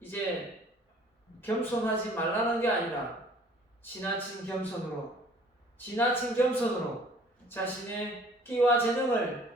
이제 겸손하지 말라는 게 아니라 지나친 겸손으로 자신의 끼와 재능을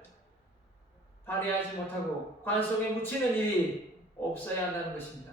발휘하지 못하고 관 속에 묻히는 일이 없어야 한다는 것입니다.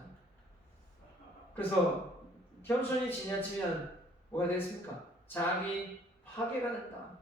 그래서 겸손이 지나치면 뭐가 되겠습니까? 자기 파괴가 된다.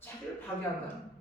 자기를 파괴한다는 겁니다.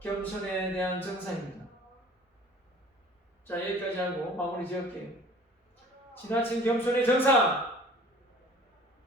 겸손에 대한 정상입니다. 자, 여기까지 하고 마무리 지을게요. 지나친 겸손의 정상!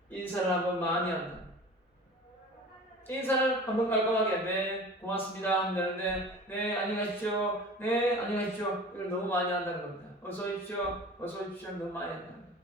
인사를 한번 많이 한다. 인사를 한번 깔끔하게 네 고맙습니다 하면 되는데 네 안녕하십시오 네 안녕하십시오 이걸 너무 많이 한다는 겁니다. 어서 오십시오 너무 많이 한다는 겁니다.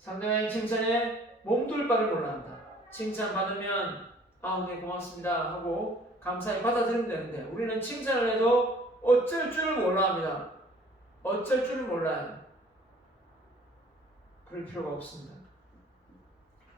상대방의 칭찬에 몸둘 바를 몰라 한다. 칭찬받으면 네 고맙습니다 하고 감사히 받아들이면 되는데 우리는 칭찬을 해도 어쩔 줄을 몰라 합니다. 어쩔 줄을 몰라요. 그럴 필요가 없습니다.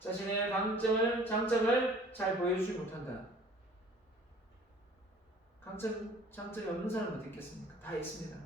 자신의 장점을 잘 보여주지 못한다. 장점이 없는 사람은 어디 있겠습니까? 다 있습니다.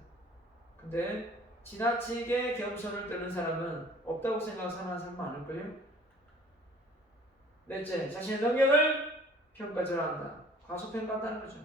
근데 지나치게 겸손을 뜨는 사람은 없다고 생각하는 사람 많을걸요? 넷째, 자신의 능력을 평가절하한다. 과소평가한다는 거죠.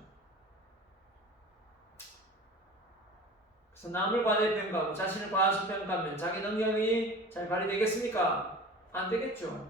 그래서 남을 과대평가하고 자신을 과소평가하면 자기 능력이 잘 발휘되겠습니까? 안 되겠죠.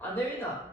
안 됩니다.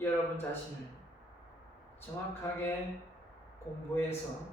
여러분 자신을 정확하게 공부해서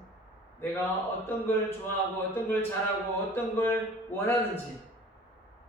내가 어떤 걸 좋아하고 어떤 걸 잘하고 어떤 걸 원하는지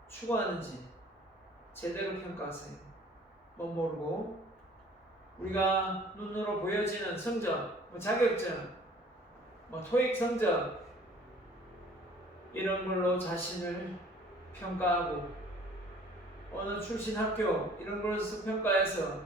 추구하는지 제대로 평가하세요. 뭐 모르고 우리가 눈으로 보여지는 성적, 자격증, 토익 성적 이런 걸로 자신을 평가하고 어느 출신 학교 이런 걸로서 평가해서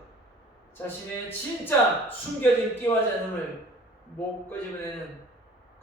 자신의 진짜 숨겨진 끼와 재능을 못 끄집어내는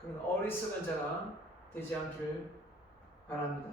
그런 어리석은 자가 되지 않기를 바랍니다.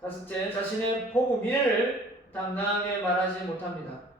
다섯째, 자신의 포부 미래를 당당하게 말하지 못합니다.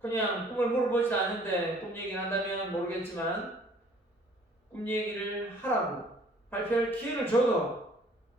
그냥 꿈을 물어보지도 않는데 꿈 얘기를 한다면 모르겠지만 꿈 얘기를 하라고 발표할 기회를 줘도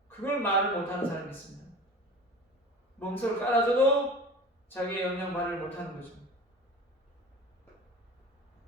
그걸 말을 못하는 사람이 있습니다. 멍석을 깔아줘도 자기의 역량 발휘를 못하는 거죠.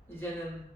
이제는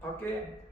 바뀌어야 합니다.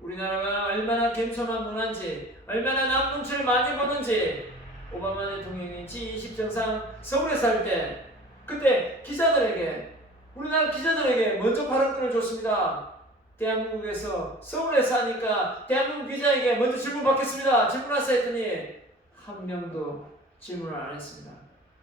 우리나라가 얼마나 겸손한 문화인지 얼마나 남 눈치를 많이 보는지 오바마 대통령이 G20 정상 서울에서 할 때 그때 기자들에게 우리나라 기자들에게 먼저 발언권을 줬습니다. 대한민국에서 서울에서 하니까 대한민국 기자에게 먼저 질문 받겠습니다. 질문하세요 했더니 한 명도 질문을 안 했습니다.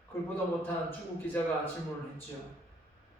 그걸 보다 못한 중국 기자가 질문을 했죠.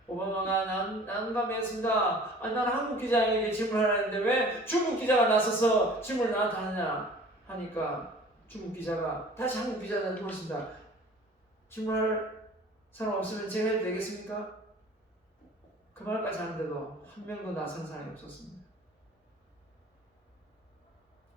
오바마가 난감했습니다. 나는 한국 기자에게 질문을 하는데 왜 중국 기자가 나서서 질문을 나한테 하느냐 하니까 중국 기자가 다시 한국 기자한테 물었습니다. 질문할 사람 없으면 제가 해도 되겠습니까? 그 말까지 하는데도 한 명도 나선 사람이 없었습니다.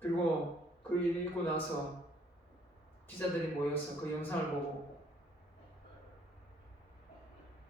그리고 그 일이 있고 나서 기자들이 모여서 그 영상을 보고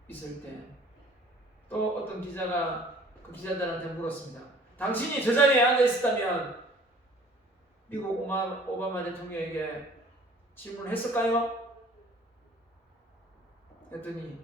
있을 때 또 어떤 기자가 그 기자들한테 물었습니다. 당신이 저 자리에 앉아 있었다면 미국 오바마 대통령에게 질문을 했을까요? 했더니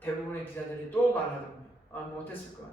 대부분의 기자들이 또 말하더군요. 못했을 거야.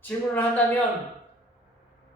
질문을 한다면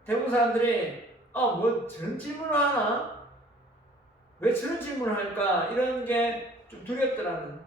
대부분 사람들이 뭐 저런 질문을 하나? 왜 저런 질문을 할까? 이런 게 좀 두렵다는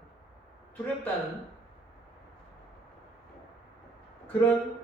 그런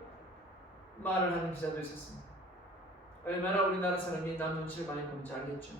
말을 하는 기자도 있었습니다. 얼마나 우리나라 사람이 남 눈치를 많이 보는지 알겠죠.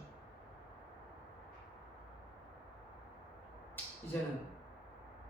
이제는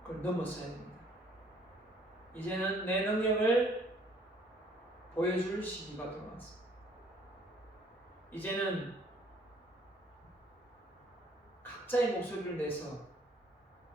그걸 넘어서야 됩니다. 이제는 내 능력을 보여줄 시기가 돌아왔습니다. 이제는 각자의 목소리를 내서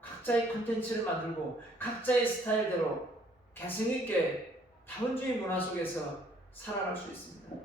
각자의 콘텐츠를 만들고 각자의 스타일대로 개성있게 다원주의 문화 속에서 살아갈 수 있습니다.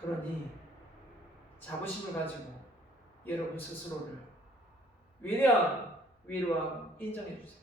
그러니 자부심을 가지고 여러분 스스로를 위로하고 인정해 주세요.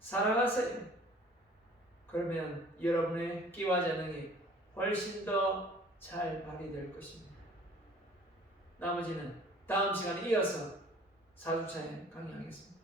사랑하세요. 그러면 여러분의 끼와 재능이 훨씬 더 잘 발휘될 것입니다. 나머지는 다음 시간에 이어서 4주차에 강의하겠습니다.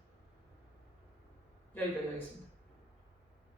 여기까지 하겠습니다.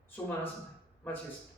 수고 많았습니다. 마치겠습니다.